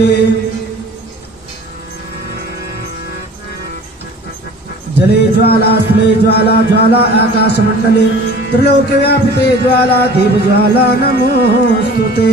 जले ज्वाला स्थले ज्वाला ज्वाला आकाश मंडले त्रिलोक व्यापिते ज्वाला देव ज्वाला नमोस्तुते।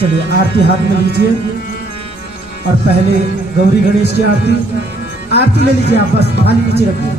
चलिए आरती हाथ में लीजिए और पहले गौरी गणेश की आरती ले लीजिए। आप बस थाली नीचे रखिए।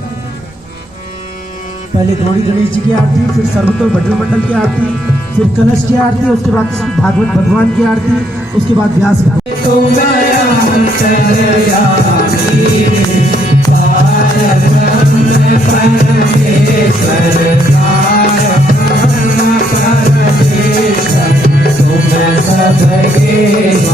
पहले गौरी गणेश जी की आरती, फिर सर्वतो भजन मंडल की आरती, फिर कलश की आरती, उसके बाद भागवत भगवान की आरती, उसके बाद व्यास की।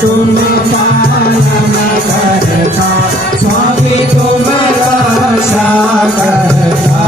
तुम पालन करता स्वामी तुम रक्षा करता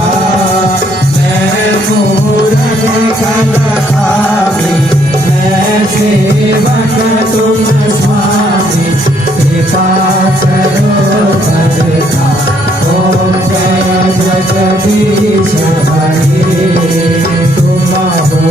मैं मूरख कलखावी मैं सेवक तुम स्वामी कृपा करो करता। ओम जय जगदीश हरे तुम हो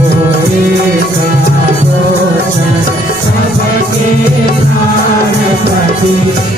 सबके प्राणपति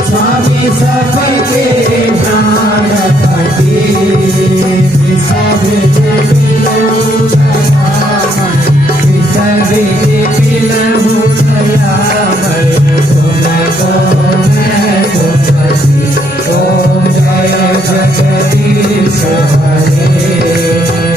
स्वामी सबके प्राणपति ओम जय जगदीश हरे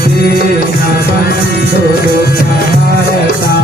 दीनबंधु दुःखहर्ता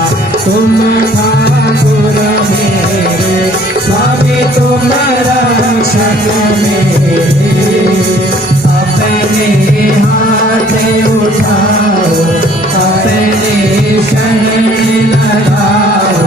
तुम ठाकुर मेरे स्वामी तुम रक्षक मेरे अपने हाथ उठाओ अपने शरण लगाओ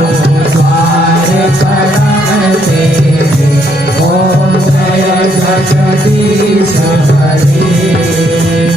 द्वार परम तेरे। ओम जय जगदीश हरे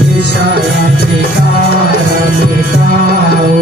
विषय विकार मिटाओ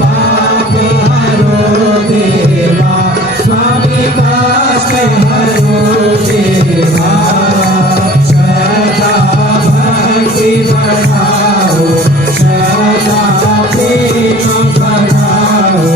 पाप हरो देवा स्वामी कष्ट हरो देवा सदा भक्ति बढ़ाओ सदा प्रेम बढ़ाओ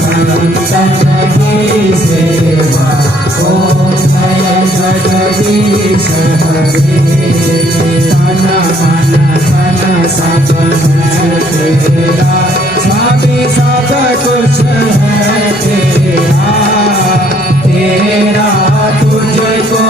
संतन की सेवा। ओम जय जगदीश हरे तन मन धन सब तेरा स्वामी सब कुछ है तेरा तेरा तुझको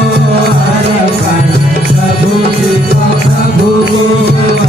अर्पण प्रभु को प्रभु को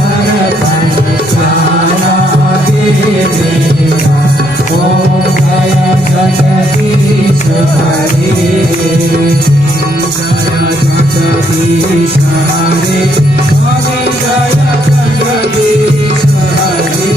अर्पण जाना दे मेरा। ओम जय जगदीश हरे जय जगदीश हरे स्वामी जय जगदीश हरे।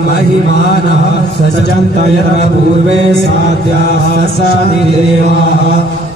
महिमानः सजन्त यत्र पूर्वे साध्याः सदिदेवाः।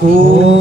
ॐ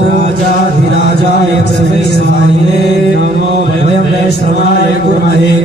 राजाधिराजाय सर्वेश्वराय नमो वयं वैष्णवाय कुर्महे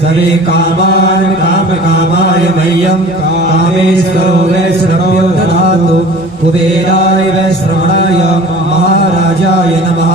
सर्वे कामान् कामकामाय मह्यं कामेश्वरो वैष्णवो ददातु कुबेराय वैष्णवाय महाराजाय नमः।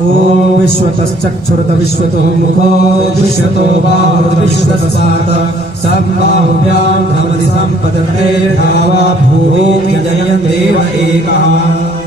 ॐ विश्वतश्चक्षुर्त विश्वतो मुखो विश्वतो बाहुर्विश्वतस्मात् सम्बाहुभ्यां भ्रमति सम्पदन्ते धावा भूमि जयन् देव एकः